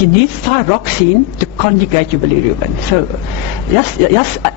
You need thyroxine to conjugate your bilirubin. So,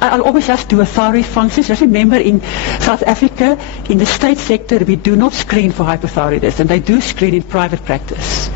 I'll always just do a thyroid function. Just remember, in South Africa, in the state sector, we do not screen for hypothyroidism. They do screen in private practice.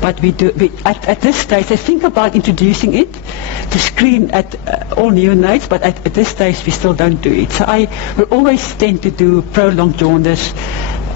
But at this stage, they think about introducing it to screen at all neonates, but at this stage, we still don't do it. So I will always tend to do prolonged jaundice,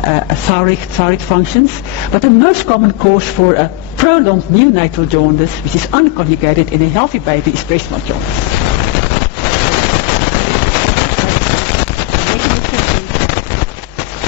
thyroid functions. But the most common cause for a prolonged neonatal jaundice, which is unconjugated in a healthy baby, is breast milk jaundice.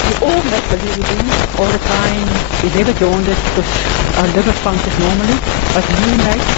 We all make bilirubin all the time. We never jaundice because our liver functions normally. But neonates,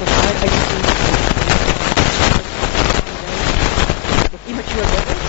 with high AGT, with immature levels,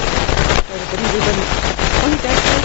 so the bilirubin conjugated,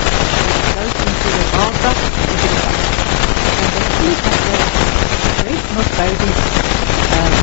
goes into the bile duct, into the gut. Breast milk baby's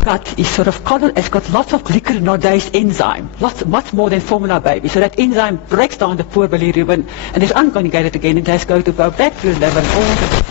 gut is sort of it's got lots of glucuronidase enzyme, much more than formula baby. So that enzyme breaks down the poor bilirubin and is unconjugated again. It has to go back to the liver. All the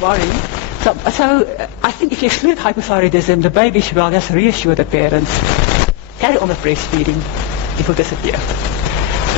worrying. So I think if you exclude hypothyroidism, the baby should just reassure the parents, carry on with breastfeeding, it will disappear.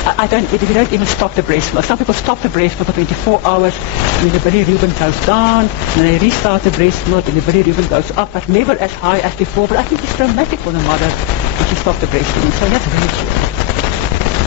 We don't even stop the breast milk. Some people stop the breast milk for 24 hours, and the bilirubin goes down, and they restart the breast milk, and the bilirubin goes up, but never as high as before. But I think it's traumatic for the mother if she stops the breastfeeding. So that's really sure.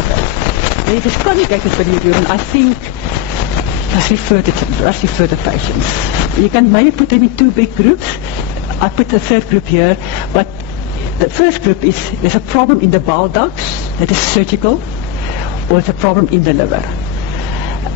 Okay. If it's conjugated bilirubin, I think just refer the patients. You can maybe put them in two big groups. I put the third group here, but the first group is there's a problem in the bile ducts that is surgical, or it's a problem in the liver.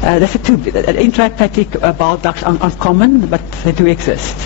That's the two. Intrahepatic bile ducts are uncommon, but they do exist.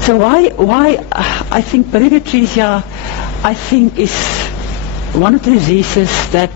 So why I think biliary atresia, I think, is one of the diseases that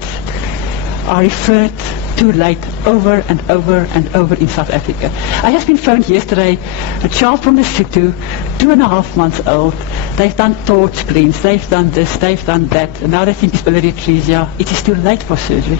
are referred too late over and over and over in South Africa. I have been phoned yesterday, a child from the Lesotho, 2.5 months old. They've done thought screens, they've done this, they've done that, and now they think it's biliary atresia. It is too late for surgery.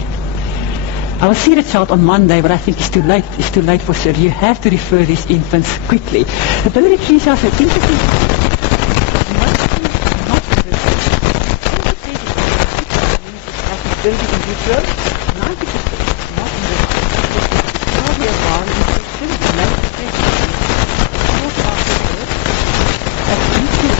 I will see the child on Monday, but I think it's too late. It's too late for surgery. You have to refer these infants quickly. The biliary atresia is an interesting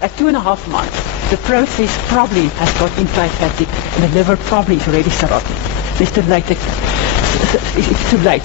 at 2.5 months, the process probably has got intrahepatic and the liver probably is already cirrhotic. It's too late. It's too late.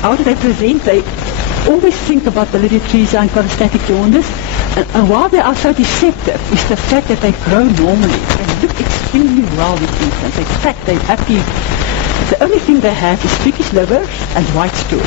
How do they present? They always think about biliary atresia and cholestatic jaundice, and while they are so deceptive is the fact that they grow normally. They look extremely well with infants. In fact, they're happy. The only thing they have is thickish liver and white stool.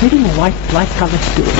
Very light colored stool.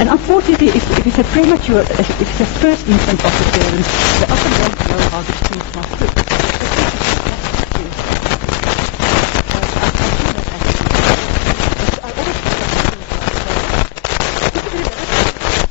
And unfortunately, if it's a premature, if it's a first infant of the parents, they often don't know how the stool must look.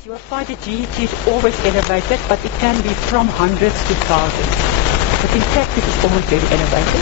You will find the GET is always elevated, but it can be from hundreds to thousands. But in fact, it is always very elevated.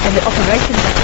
And the operation that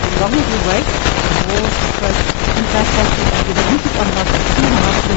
the longer you wait, the more intrahepatic and the use is on about 2.5 months.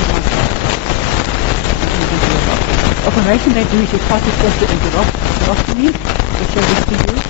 Operation they do is you try to test the enterostomy, which they used to use.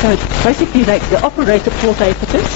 So basically they operate the porta hepatis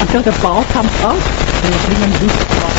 until the bowel comes out, and they bring them loose across.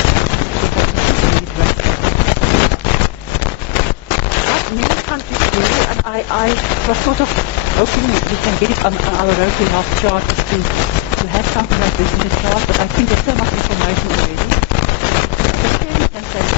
Many countries do, and I was sort of hoping we can get it on our Rotary Health chart to have something like this in the chart, but I think there's so much information already. The parents can say, it's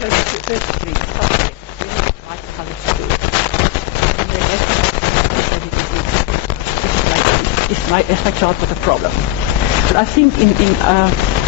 like the first degree, white colored stool. And the rest it's my chart with a problem. But I think in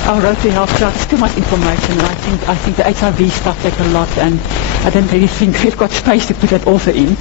our Rotary Health chart is too much information, and I think the HIV stuff takes a lot, and I don't really think we've got space to put that also in.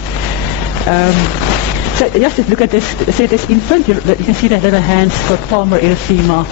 So just look at this. So this infant, you can see that little hands got palmar erythema.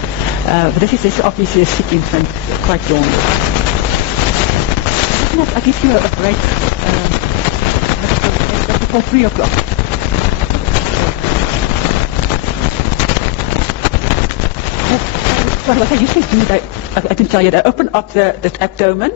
This is obviously a sick infant, quite jaundiced. I'll give you a break before 3 o'clock. So what I usually do, I can tell you, they open up the abdomen,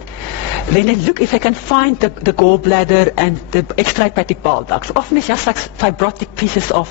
then they look if they can find the gallbladder and the extrahepatic bile ducts. Often it's just like fibrotic pieces of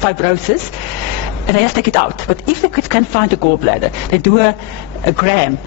fibrosis, and they just take it out. But if they can find the gallbladder, they do a gram,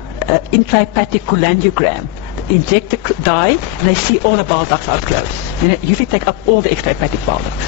intrahepatic cholangiogram, inject the dye, and they see all the bile ducts are closed. And they usually take up all the extrahepatic bile ducts.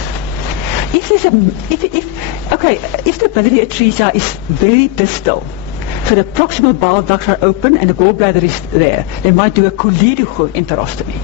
If the biliary atresia is very distal, so the proximal bile ducts are open and the gallbladder is there, they might do a cholerical enterostomy.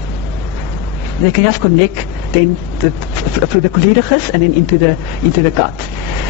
They can just connect then through the cholerigus and then into the gut.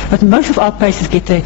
But most of our patients get a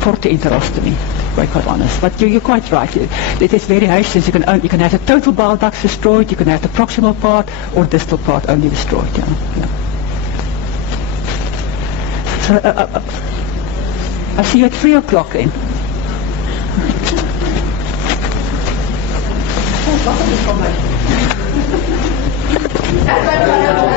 porte enterostomy, to be quite honest. But you're quite right. It is variations. You can have the total bile ducts destroyed, you can have the proximal part or distal part only destroyed. Yeah. So, I'll see you at 3 o'clock then.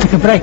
Take a break.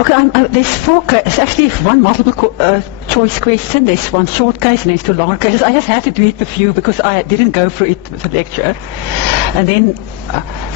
Okay, there's 4 cases. It's actually one multiple choice question, there's one short case and there's 2 longer cases. I just had to do it with you because I didn't go through it with the lecture. And then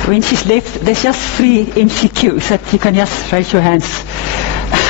when she's left, there's just 3 MCQs that you can just raise your hands.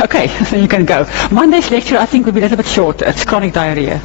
Okay, then you can go. Monday's lecture I think will be a little bit shorter. It's chronic diarrhea.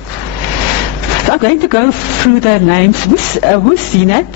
So I'm going to go through the names. Who's seen it?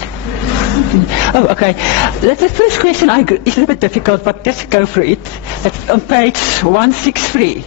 Oh, okay. The first question is a little bit difficult, but let's go through it. It's on page 163.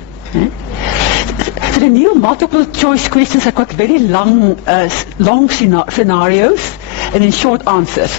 So the new multiple choice questions have got very long scenarios and then short answers.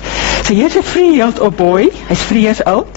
So here's a 3-year-old boy, he's 3 years old.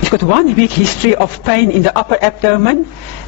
He's got 1 week history of pain in the upper abdomen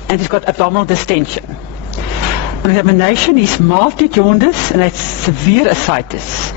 and he's got abdominal distension. On examination, he's mildly jaundiced and has severe ascites,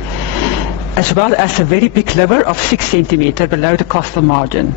as well as a very big liver of 6 centimeters below the costal margin.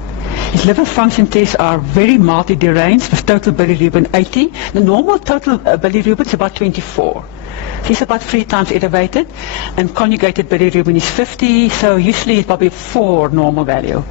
His liver function tests are very mildly deranged with total bilirubin 80. The normal total bilirubin is about 24. He's about 3 times elevated, and conjugated bilirubin is 50, so usually it's probably 4 normal value.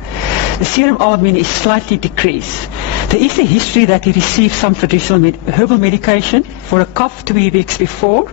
The serum albumin is slightly decreased. There is a history that he received some traditional herbal medication for a cough 2 weeks before,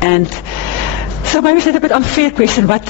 and so maybe it's a little bit unfair question, but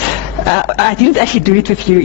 I didn't actually do it with you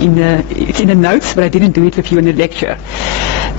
it's in the notes, but I didn't do it with you in the lecture.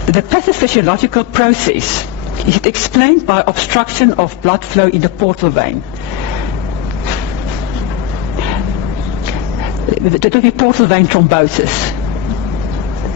The pathophysiological process is explained by obstruction of blood flow in the portal vein. That will be portal vein thrombosis.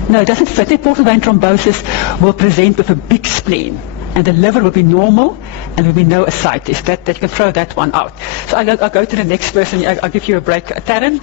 No, it doesn't fit. The portal vein thrombosis will present with a big spleen, and the liver will be normal, and there will be no ascites. That you can throw that one out. So I'll go to the next person. I'll give you a break. Taryn?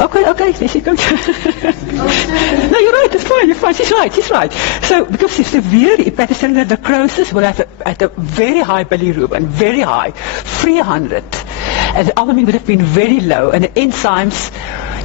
Okay, there she goes. No, you're right, it's fine, you're fine, she's right. So, because it's severe hepatocellular necrosis will have at a very high bilirubin, very high, 300. And the albumin would have been very low, and the enzymes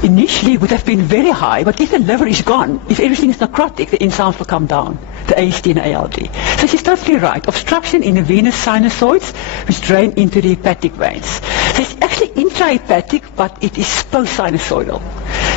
initially would have been very high, but if the liver is gone, if everything is necrotic, the enzymes will come down, the AST and ALD. So she's totally right. Obstruction in the venous sinusoids, which drain into the hepatic veins. So it's actually intrahepatic, but it is post-sinusoidal.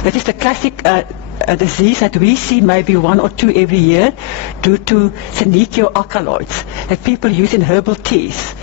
That is the classic disease that we see maybe 1 or 2 every year due to Senecio alkaloids that people use in herbal teas,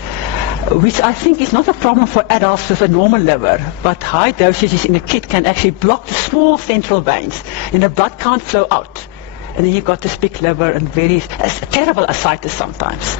which I think is not a problem for adults with a normal liver, but high dosages in a kid can actually block the small central veins and the blood can't flow out. And then you've got this big liver and very terrible ascites sometimes.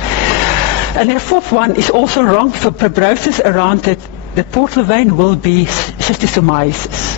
And the fourth one is also wrong. For fibrosis around the portal vein will be schistosomiasis.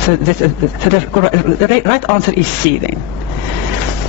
So the right answer is C then.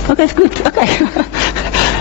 Okay, it's good. Okay.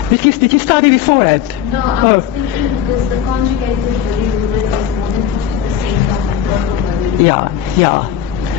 Did you study beforehand? No, I was thinking because the conjugated bilirubin is more than 50% of the total bilirubin. Yeah.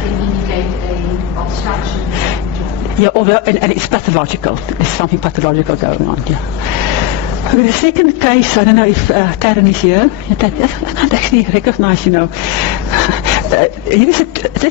Can indicate a obstruction. Yeah, although, and it's pathological. There's something pathological going on, yeah. Okay, the second case, I don't know if Taryn is here. I can't actually recognize, let's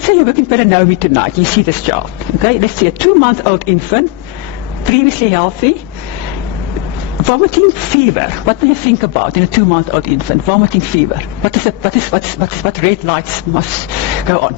say you're working Perinomi tonight. You see this child. Okay, let's see a 2-month-old infant, previously healthy, vomiting fever. What do you think about in a 2-month-old infant? Vomiting fever. What red lights must go on?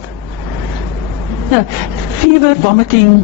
No, fever, vomiting,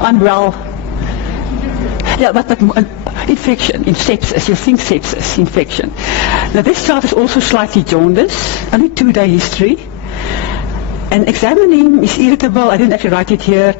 unwell. Yeah, but infection, in sepsis, you think sepsis, infection. Now this child is also slightly jaundiced, only 2-day history. And examining is irritable, I didn't actually write it here.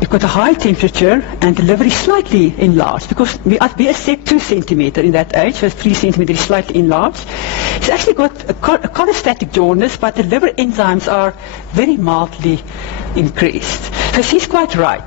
You've got a high temperature and the liver is slightly enlarged because we accept 2 centimeter in that age, so 3 centimeter is slightly enlarged. It's actually got a cholestatic jaundice, but the liver enzymes are very mildly increased. So she's quite right.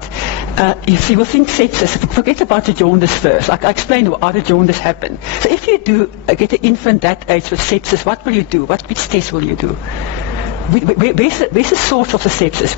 If you will think sepsis, forget about the jaundice first. I explained how the jaundice happen. So if you do get an infant that age with sepsis, what will you do? Which test will you do? Where's the source of the sepsis?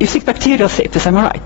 You think bacterial sepsis, am I right?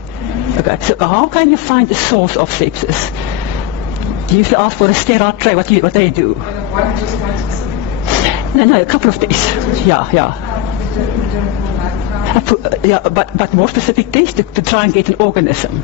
Okay, so how can you find the source of sepsis? You usually ask for a sterile tray. What do you do? No, a couple of days. Yeah, but more specific tests to try and get an organism.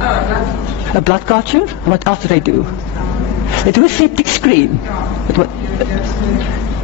A blood culture? What else do they do? They do a septic screen.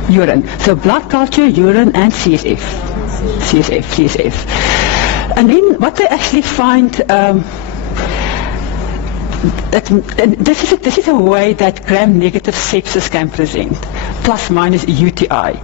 Urine. So blood culture, urine, and CSF. And then what they actually find, this is a way that gram-negative sepsis can present, plus minus UTI.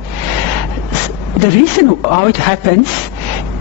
The reason how it happens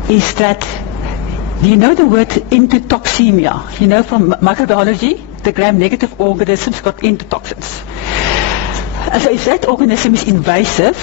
is that, you know the word endotoxemia? You know from microbiology, the gram-negative organisms got endotoxins. So if that organism is invasive,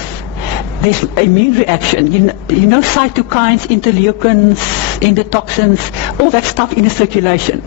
there's immune reaction. You know cytokines, interleukins, endotoxins, all that stuff in the circulation.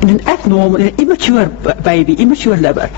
In an abnormal, in an immature baby, immature liver,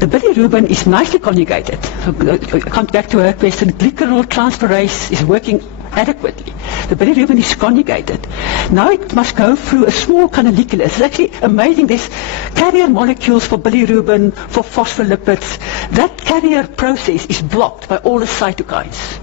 the bilirubin is nicely conjugated. So come back to her question, glycerol transferase is working adequately. The bilirubin is conjugated. Now it must go through a small canaliculus. It's actually amazing. There's carrier molecules for bilirubin, for phospholipids. That carrier process is blocked by all the cytokines.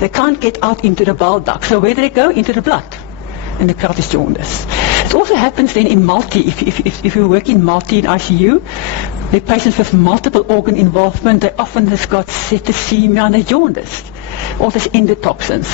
They can't get out into the bile duct. So where do they go? Into the blood. And the child is jaundice. It also happens then in multi, if you work in multi in ICU, the patients with multiple organ involvement, they often has got septicemia and they're jaundiced. All these endotoxins.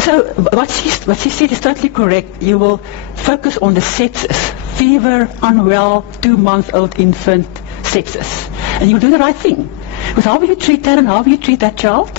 So what she said is totally correct. You will focus on the sepsis. Fever, unwell, 2-month-old infant, sepsis. And you'll do the right thing. Because how will you treat that and how will you treat that child?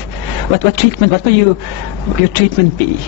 What will your treatment be?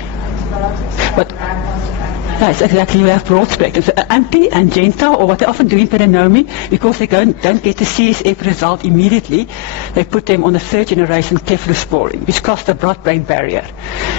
Yes, exactly. You have broad spectrum. So Ampi and Genta, or what they often do in Perinomi, because they don't get the CSF result immediately, they put them on the 3rd generation cephalosporin, which crosses the blood-brain barrier.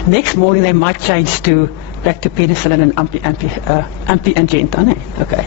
Next morning they might change back to penicillin and Ampi and Genta. No? Okay.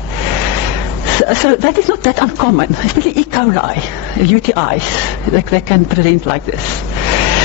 So that is not that uncommon, especially E. coli, UTIs, they can present like this.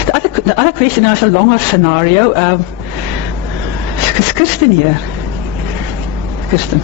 The the other question is a longer scenario. Is Kirsten here? Kirsten.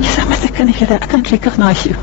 Yes, I must have I can't recognize you.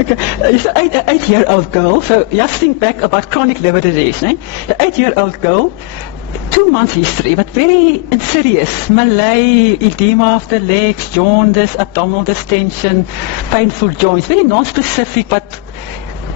Okay. It's an 8-year-old girl, so just think back about chronic liver disease. The 8-year-old girl, 2 months history, but very insidious. Malaise, edema of the legs, jaundice, abdominal distension, painful joints. Very non-specific, but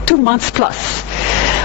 2 months plus.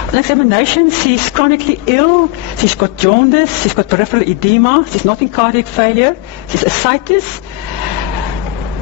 On examination, she's chronically ill. She's got jaundice, she's got peripheral edema, she's not in cardiac failure, she's ascites.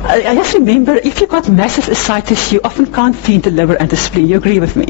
I just remember, if you've got massive ascites, you often can't feed the liver and the spleen. You agree with me?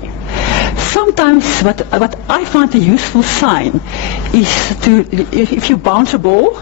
Sometimes what I find a useful sign is if you bounce a ball,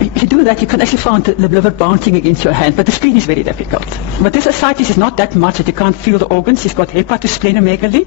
if you do that, you can actually find the liver bouncing against your hand, but the spleen is very difficult. But this ascites is not that much that you can't feel the organs. She's got hepatosplenomegaly,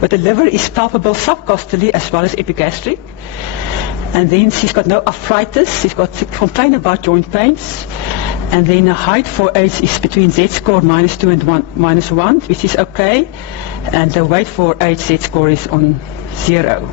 but the liver is palpable subcostally as well as epigastric. And then she's got no arthritis. She's complaint about joint pains. And then the height for age is between Z-score -2 and -1, which is okay. And the weight for age Z-score is on 0.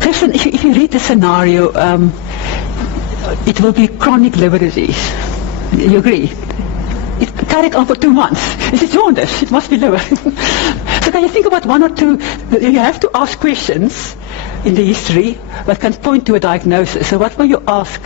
Christian, if you read the scenario, it will be chronic liver disease. You agree? It carried on for 2 months. Is it jaundice? It must be liver. So can you think about 1 or 2? You have to ask questions in the history that can point to a diagnosis. So what will you ask?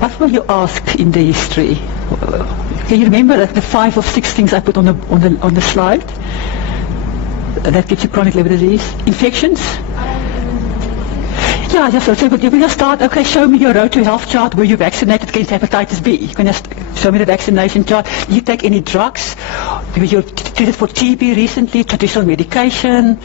What will you ask in the history? Can you remember the 5 or 6 things I put on the slide? That gives you chronic liver disease. Infections? Yeah, just so you will just start, okay, show me your road to health chart where you vaccinated against hepatitis B. You can just show me the vaccination chart. Do you take any drugs? You treated for TB recently, traditional medication.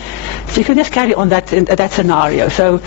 So you can just carry on that scenario. So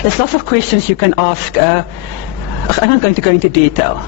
there's lots of questions you can ask. I'm not going to go into detail.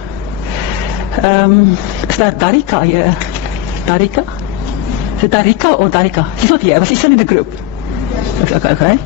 Is that Darika here? Darika? Is it Darika or Darika? She's not here, but she's still in the group. Okay.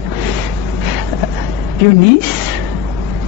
Eunice?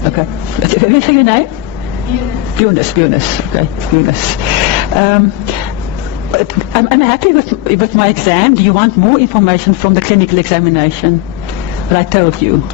Okay. Let me say your name? Eunice. Okay, Eunice. I'm happy with my exam. Do you want more information from the clinical examination that I told you?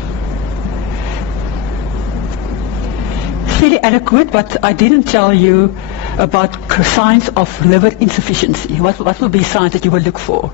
It's really adequate, but I didn't tell you about signs of liver insufficiency. What will be signs that you will look for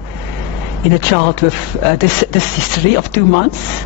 in a child with this history of 2 months?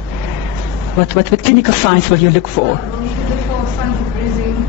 What clinical signs will you look for? We should look for signs of bruising.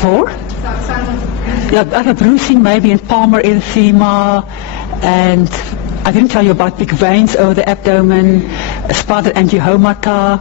For? Signs of bruising. Yeah, bruising maybe in palmar erythema, and I didn't tell you about big veins over the abdomen, spider angiomata,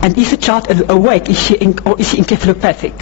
and is the child awake? Is she encephalopathic?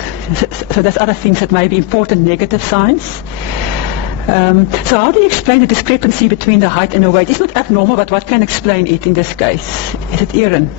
So there's other things that may be important negative signs. So how do you explain the discrepancy between the height and the weight? It's not abnormal, but what can explain it in this case? Is it Erin?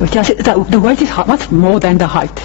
The weight is much more than the height.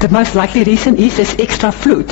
The most likely reason is there's extra fluid.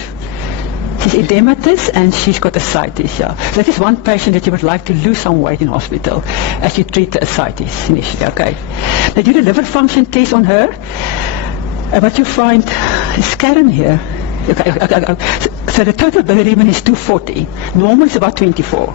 She's edematous and she's got ascites. Yeah. That is one patient that you would like to lose some weight in hospital as you treat the ascites initially. Okay. They do the liver function test on her. What you find is Karen here. Okay. So the total bilirubin is 240. Normal is about 24.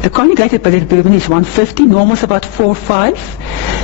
The conjugated bilirubin is 150. Normal is about 4.5.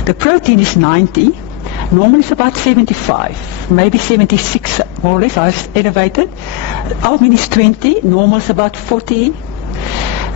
The protein is 90. Normal is about 75, maybe 76 more or less, is elevated. Albumin is 20, normal is about 40.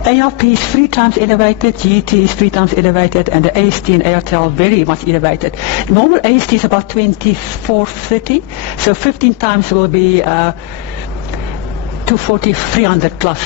ALP is 3 times elevated, GT is 3 times elevated, and the AST and ALT are very much elevated. Normal AST is about 24, 30, so 15 times will be 240, 300 plus.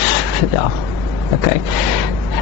Yeah, okay.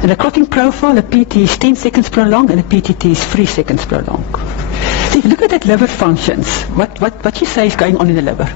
And the clotting profile, the PT is 10 seconds prolonged and the PTT is 3 seconds prolonged. So if you look at that liver functions, what you say is going on in the liver?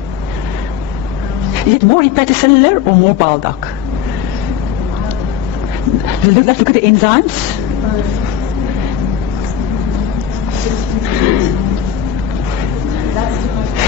Is it more hepatocellular or more bile duct? Let's look at the enzymes.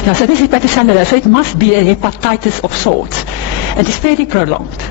Now, so this is hepatocellular, so it must be a hepatitis of sorts. And it's very prolonged.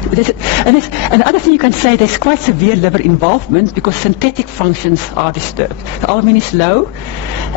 And the other thing you can say, there's quite severe liver involvement because synthetic functions are disturbed. The albumin is low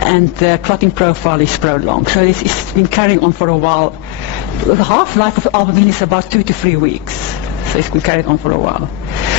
and the clotting profile is prolonged. So it's been carrying on for a while. the half-life of albumin is about 2 to 3 weeks. So it can carry it on for a while.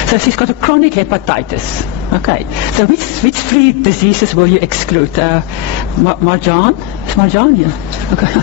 So she's got a chronic hepatitis. Okay. So which 3 diseases will you exclude? Marjan? Is Marjan here? Okay.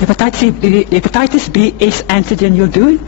Hepatitis B is antigen you'll do?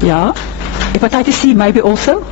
Yeah. Hepatitis C maybe also?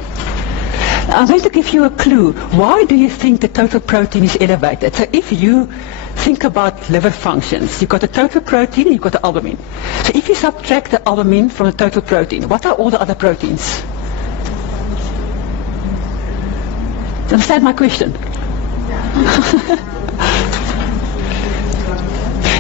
I'm going to give you a clue. Why do you think the total protein is elevated? So if you think about liver functions, you've got the total protein and you've got the albumin. So if you subtract the albumin from the total protein, what are all the other proteins? Do you understand my question?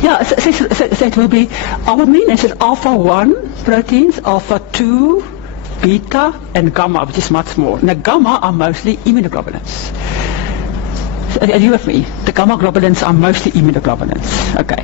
Yeah, so it will be albumin, and it's alpha 1 proteins, alpha 2, beta and gamma, which is much more. Now gamma are mostly immunoglobulins. So, are you with me? The gamma globulins are mostly immunoglobulins. Okay.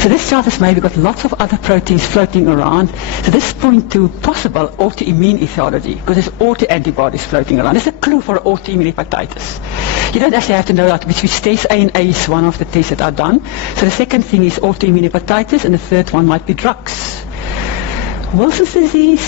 So this chart has maybe got lots of other proteins floating around. So this points to possible autoimmune etiology, because there's autoantibodies floating around. There's a clue for autoimmune hepatitis. You don't actually have to know that which test. A and A is one of the tests that are done. So the second thing is autoimmune hepatitis, and the third one might be drugs. Wilson's disease.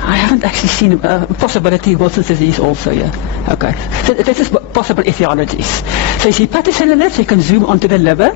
I haven't actually seen a possibility of Wilson's disease also, yeah. Okay. So this is possible etiologies. So it's hepatocellular, so you can zoom onto the liver,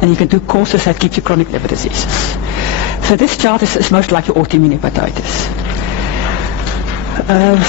and you can do courses that give you chronic liver diseases. So this chart is most likely autoimmune hepatitis.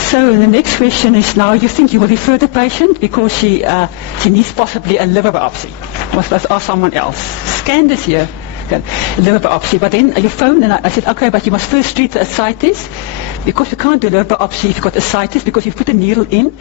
So the next question is now, you think you will refer the patient because she needs possibly a liver biopsy. Let's ask someone else. Scan this here. Liver biopsy, but then you phoned and I said, okay, but you must first treat the ascites, because you can't do liver biopsy if you've got ascites, because you put a needle in,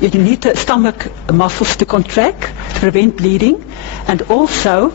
you need the stomach muscles to contract to prevent bleeding, and also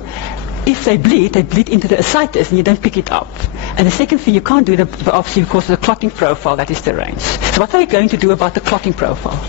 if they bleed into the ascites and you don't pick it up. And the second thing, you can't do the biopsy because of the clotting profile that is deranged. So what are you going to do about the clotting profile?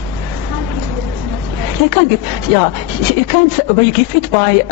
You can't give, you can't, well, you give it by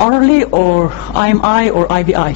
orally or IMI or IBI.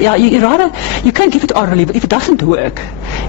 Yeah, you can give it orally, but if it doesn't work,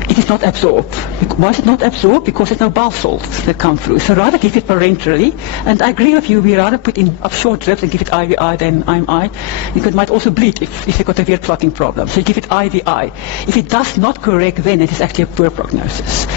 it is not absorbed. Why is it not absorbed? Because there's no bile salts that come through. So rather give it parenterally. And I agree with you, we rather put in short drips and give it IVI than IMI. It might also bleed if you've got a severe clotting problem. So you give it IVI. If it does not correct, then it is actually a poor prognosis.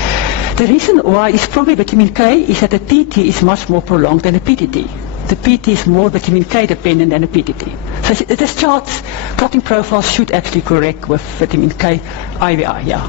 The reason why is probably vitamin K is that the PT is much more prolonged than the PTT. The PT is more vitamin K dependent than the PTT. So this chart's clotting profile should actually correct with vitamin K IVI, yeah.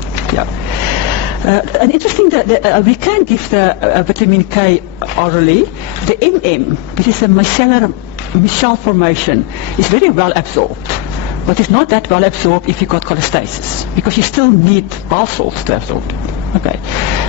And interesting that we can give the vitamin K orally. The MM, which is a micellar formation, is very well absorbed. But it's not that well absorbed if you've got cholestasis, because you still need bile salts to absorb it. Okay.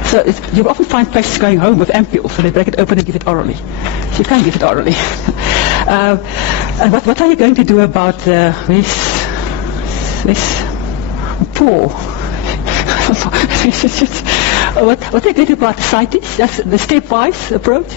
So you often find patients going home with ampules, so they break it open and give it orally. So you can't give it orally. And what are you going to do about this poor? What are you going to do about ascites? That's the stepwise approach?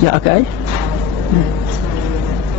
Yeah, okay.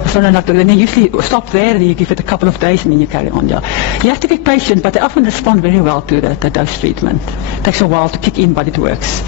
So then you usually stop there and you give it a couple of days and then you carry on. Yeah. You have to be patient, but they often respond very well to the dose treatment. It takes a while to kick in, but it works.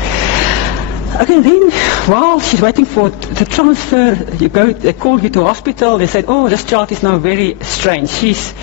Okay, then while she's waiting for the transfer, they call you to hospital, they said, oh, this child is now very strange. She's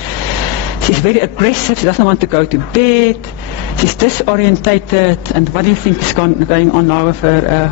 very aggressive, she doesn't want to go to bed, she's disorientated, and what do you think is going on now with her?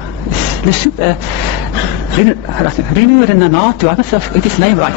Renu Renatu, I must have got his name right.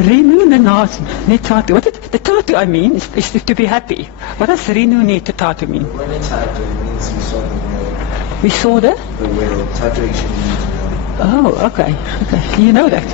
Renu Renatu. What the tatu I mean is to be happy. What does Renu need to tatu mean? When it's tatu, it means we saw the whale. Tatu actually means oh, okay. You know that.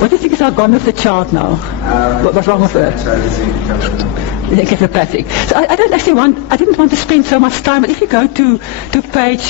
What do you think is gone with the child now? What's wrong with her? Encephalopathic. So I didn't want to spend so much time, but if you go to page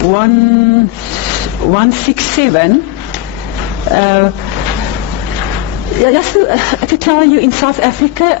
167, just to tell you, in South Africa,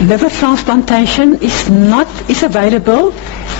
liver transplantation is available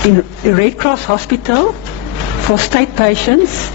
in Red Cross Hospital for state patients.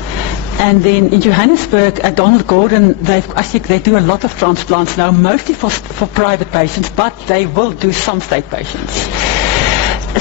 And then in Johannesburg, at Donald Gordon, I think they do a lot of transplants now, mostly for private patients, but they will do some state patients.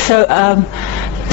So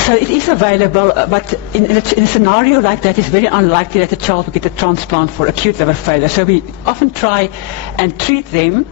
So it is available, but in a scenario like that, it's very unlikely that a child will get a transplant for acute liver failure. So we often try and treat them,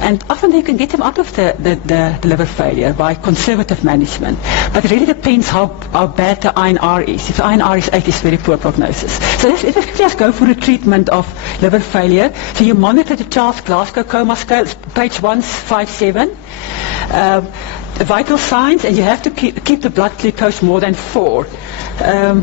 and often they can get them out of the liver failure by conservative management. But it really depends how bad the INR is. If the INR is 8, it's very poor prognosis. So let's just go for the treatment of liver failure. So you monitor the child's Glasgow Coma Scale, it's page 157. Vital signs, and you have to keep the blood glucose more than 4. Claire,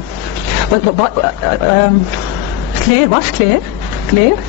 what's Claire? Claire?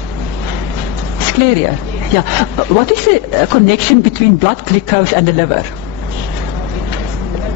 It's Claire here. Yeah. What is the connection between blood glucose and the liver?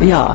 Yeah.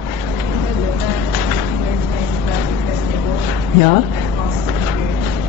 Yeah.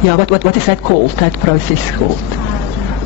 Yeah. What is that called? That process called?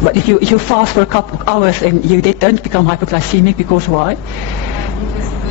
But if you fast for a couple of hours and you don't become hypoglycemic, because why? Because the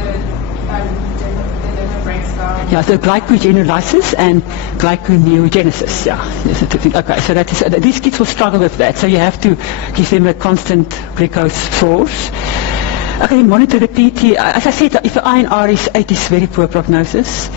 liver breaks down. Yeah, so glycogenolysis and glyconeogenesis. Yeah. Okay, so that is, these kids will struggle with that. So you have to give them a constant glucose source. Okay, monitor the PT. As I said, if the INR is 8, it's very poor prognosis.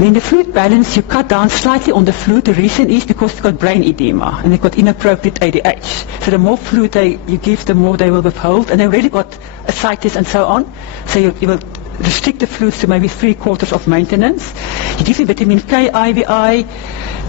In the fluid balance, you cut down slightly on the fluid. The reason is because they've got brain edema and they've got inappropriate ADH. So the more fluid you give, the more they will withhold. And they've really got ascites and so on. So you will restrict the fluids to maybe 3/4 of maintenance. You give them vitamin K, IVI.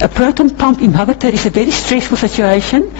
A proton pump inhibitor is a very stressful situation.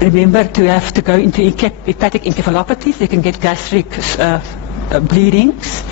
Remember to have to go into hepatic encephalopathies. They can get gastric bleedings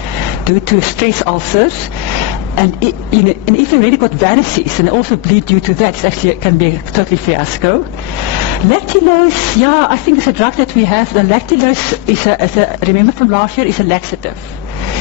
due to stress ulcers. And if they really got varices and also bleed due to that, it can be a totally fiasco. Lactulose, yeah, I think it's a drug that we have. The lactulose is remember from last year, is a laxative.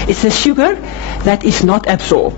It's a sugar that is not absorbed.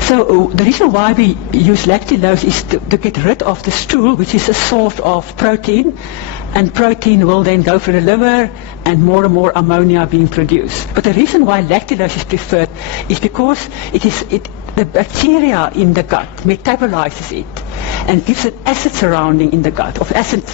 So the reason why we use lactulose is to get rid of the stool, which is a source of protein, and protein will then go through the liver and more ammonia being produced. But the reason why lactulose is preferred is because the bacteria in the gut metabolizes it and gives it acid surrounding in the gut, of acid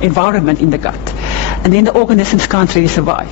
environment in the gut. And then the organisms can't really survive.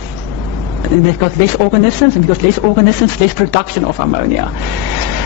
And they've got less organisms, and because less organisms, less production of ammonia.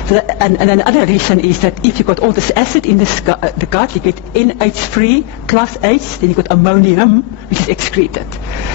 So and another reason is that if you've got all this acid in the gut, you get NH3 plus H, then you got ammonium, which is excreted.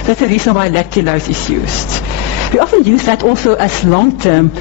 That's the reason why lactulose is used. We often use that also as long-term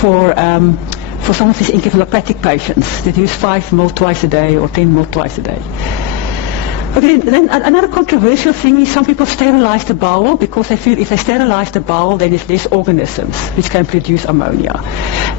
for some of these encephalopathic patients that use 5 ml twice a day or 10 ml twice a day. Okay, then another controversial thing is some people sterilize the bowel because they feel if they sterilize the bowel, then there's less organisms which can produce ammonia.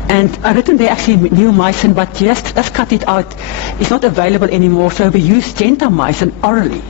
And I've written there actually neomycin, but just cut it out. It's not available anymore, so we use gentamicin orally.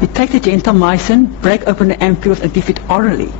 You take the gentamicin, break open the ampules and give it orally.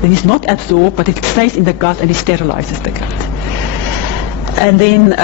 Then it's not absorbed, but it stays in the gut and it sterilizes the gut. And then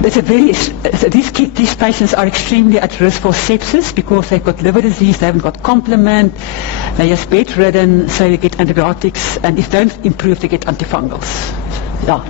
these patients are extremely at risk for sepsis because they've got liver disease, they haven't got complement, they're just bedridden, so they get antibiotics, and if they don't improve, they get antifungals. Yeah.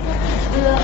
The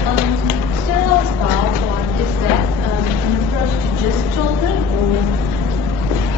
sterilized bowel one, is that an approach to just children or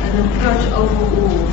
an approach overall?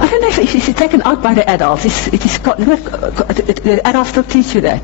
I don't know if it's taken out by the adults. The adults still teach you that.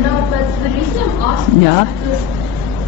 No, but the reason I'm asking Yeah. is because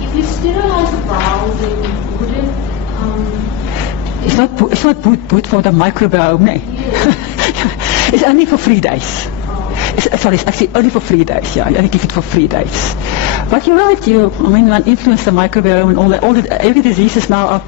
if you sterilize the bowel, then would it, It's not good for the microbiome, no. yes. It's only for 3 days. It's actually only for 3 days. Yeah, you only give it for 3 days. But you're right. One influence the microbiome and every diseases now are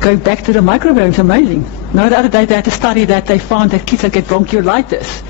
going back to the microbiome. It's amazing. Now the other day they had a study that they found that kids that get bronchiolitis,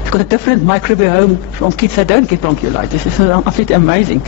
it's got a different microbiome from kids that don't get bronchiolitis. It's absolutely amazing.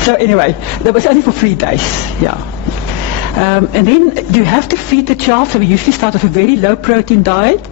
So anyway, that was only for 3 days. Yeah. And then you have to feed the child, so we usually start with a very low protein diet,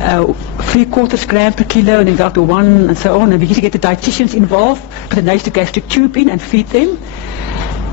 3/4 gram per kilo, and then go up to 1 and so on. And we usually get the dietitians involved, put a nasogastric tube in and feed them.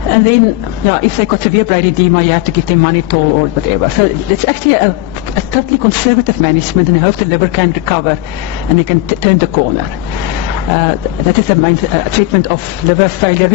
And then, if they've got severe brain edema, you have to give them mannitol or whatever. So it's actually a totally conservative management, and I hope the liver can recover and they can turn the corner. That is the main treatment of liver failure.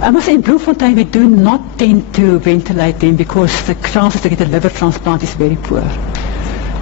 I must say in Bloemfontein we do not tend to ventilate them because the chances to get a liver transplant is very poor.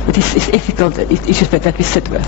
But it's ethical issues that we sit with.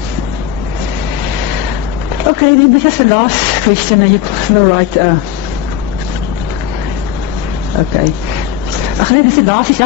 Okay, then this is the last question, and you will write. Okay. This is the last,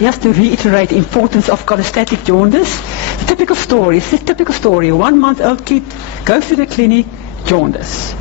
just to reiterate the importance of cholestatic jaundice. The typical story, it's a typical story. 1 month old kid goes to the clinic, jaundice.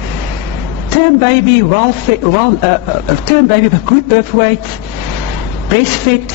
Term baby, term baby with good birth weight, breastfed,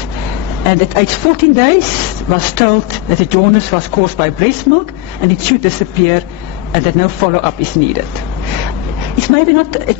and at age 14 days was told that the jaundice was caused by breast milk and it should disappear and that no follow-up is needed. It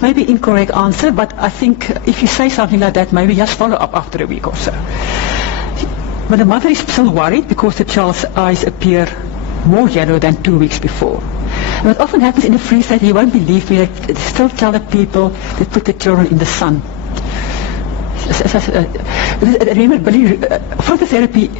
may be incorrect answer, but I think if you say something like that, maybe just follow up after a week or so. But the mother is still worried because the child's eyes appear more yellow than 2 weeks before. And what often happens in the Free State, you won't believe me, they still tell the people they put the children in the sun. Remember, phototherapy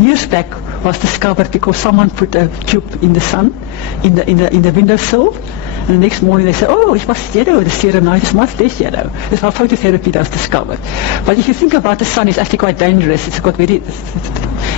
years back was discovered because someone put a tube in the sun, in the windowsill, and the next morning they say, oh, it was yellow, the serum, now it's much less yellow. That's how phototherapy was discovered. But if you think about the sun, it's actually quite dangerous. It's not ideal,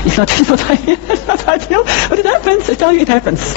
it's not ideal, but it happens. I tell you, it happens.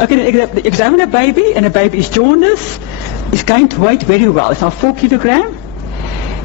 Okay, they examine a baby, and a baby is jaundice. He's gained weight very well. It's now 4 kilograms.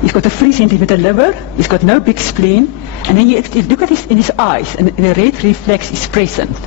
He's got a 3 centimeter liver. He's got no big spleen. And then you look at in his eyes, and the red reflex is present.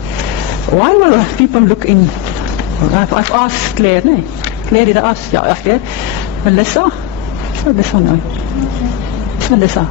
Why will people look in? I've asked Claire, no? Claire, did I ask? Yeah, I asked Claire. Melissa? It's not Melissa, no. It's Melissa.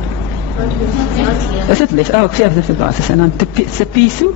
Is it Melissa? Oh, she has different glasses. And then Tepisu.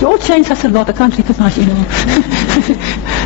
You all change us a lot. I can't recognize you know.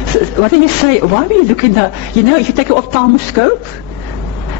So, what do you say? Why do you look in the, if you take an ophthalmoscope,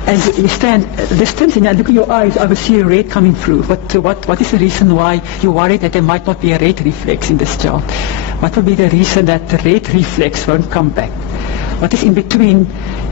and you stand at a distance and you look at your eyes, I will see a red coming through. What is the reason why you're worried that there might not be a red reflex in this child? What will be the reason that the red reflex won't come back? What is in between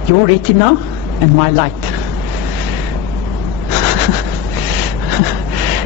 your retina and my light?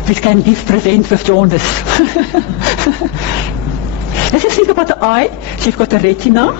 Which can give present with jaundice. Let's just think about the eye. So you've got the retina,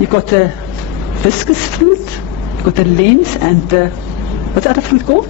you've got the viscous fluid, got the lens and what's the other fluid called?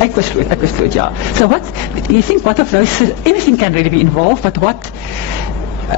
Aqueous fluid, yeah. So what, you think what of those, everything can really be involved, but what,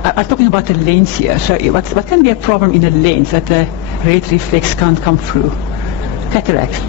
I'm talking about the lens here. So what can be a problem in the lens that the red reflex can't come through? Cataracts.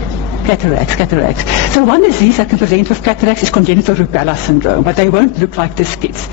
So one disease that can present with cataracts is congenital rubella syndrome, but they won't look like this kids.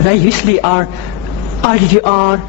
They usually are IgR,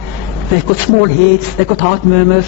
they've got small heads, they've got heart murmurs.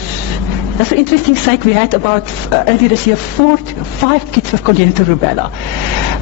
That's an interesting sake. We had about earlier this year 5 kids with congenital rubella.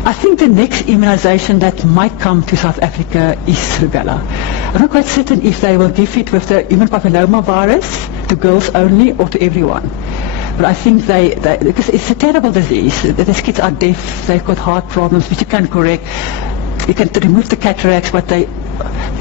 I think the next immunization that might come to South Africa is rubella. I'm not quite certain if they will give it with the human papilloma virus to girls only or to everyone. But I think they because it's a terrible disease. These kids are deaf, they've got heart problems, which you can correct. You can remove the cataracts, but they've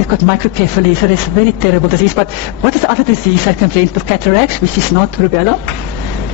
got microcephaly, so it's a very terrible disease. But what is the other disease that can present with cataracts, which is not rubella?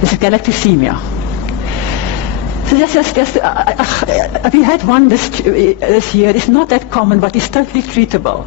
It's galactosemia. So we had one this year. It's not that common, but it's totally treatable.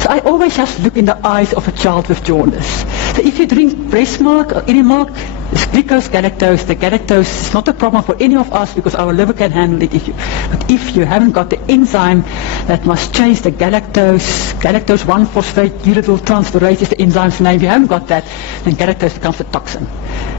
So I always just look in the eyes of a child with jaundice. So if you drink breast milk or any milk, it's glucose, galactose. The galactose is not a problem for any of us because our liver can handle it. But if you haven't got the enzyme that must change the galactose 1-phosphate uridyl transferase is the enzyme's name. If you haven't got that, then galactose becomes a toxin.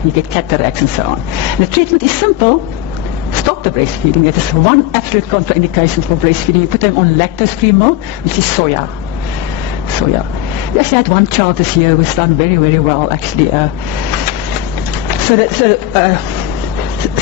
You get cataracts and so on. And the treatment is simple. Stop the breastfeeding. That is one absolute contraindication for breastfeeding. You put them on lactose-free milk, which is soya. We actually had one child this year who's done very, very well, actually. So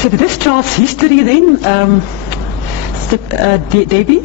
this child's history then, Debbie,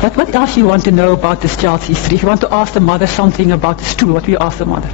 what else you want to know about this child's history? If you want to ask the mother something about the stool, what do you ask the mother?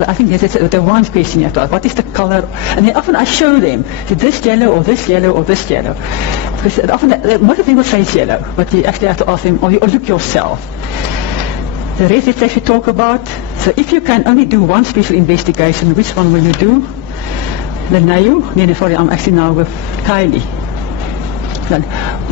I think that's the one question you have to ask. What is the color? And then often I show them, this yellow or this yellow or this yellow. Because often most of them will say it's yellow, but you actually have to ask them, or look yourself. The rest that we talk about. So if you can only do one special investigation, which one will you do? Sorry, I'm actually now with Kylie.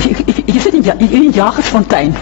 If you sit in Jagersfontein,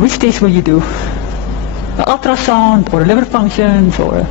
which test will you do? An ultrasound or a liver functions or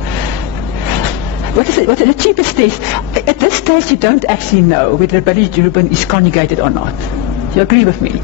what is the cheapest test? At this stage you don't actually know whether the bilirubin is conjugated or not. You agree with me?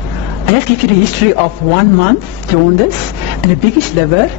I just give you the history of 1 month jaundice and a biggish liver,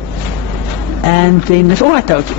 and then that's all I told you.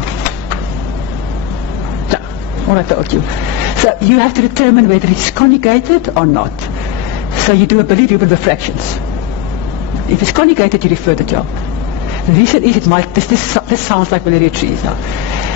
So, all I told you. So you have to determine whether it's conjugated or not. So you do a bilirubin refractions. If it's conjugated, you refer the child. The reason is it might, this sounds like biliary trees now.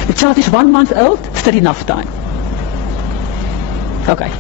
The child is 1 month old, still enough time. Okay.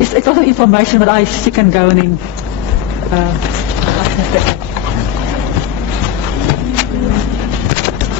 It's also information, but I stick and go and then,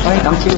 Baie dankie.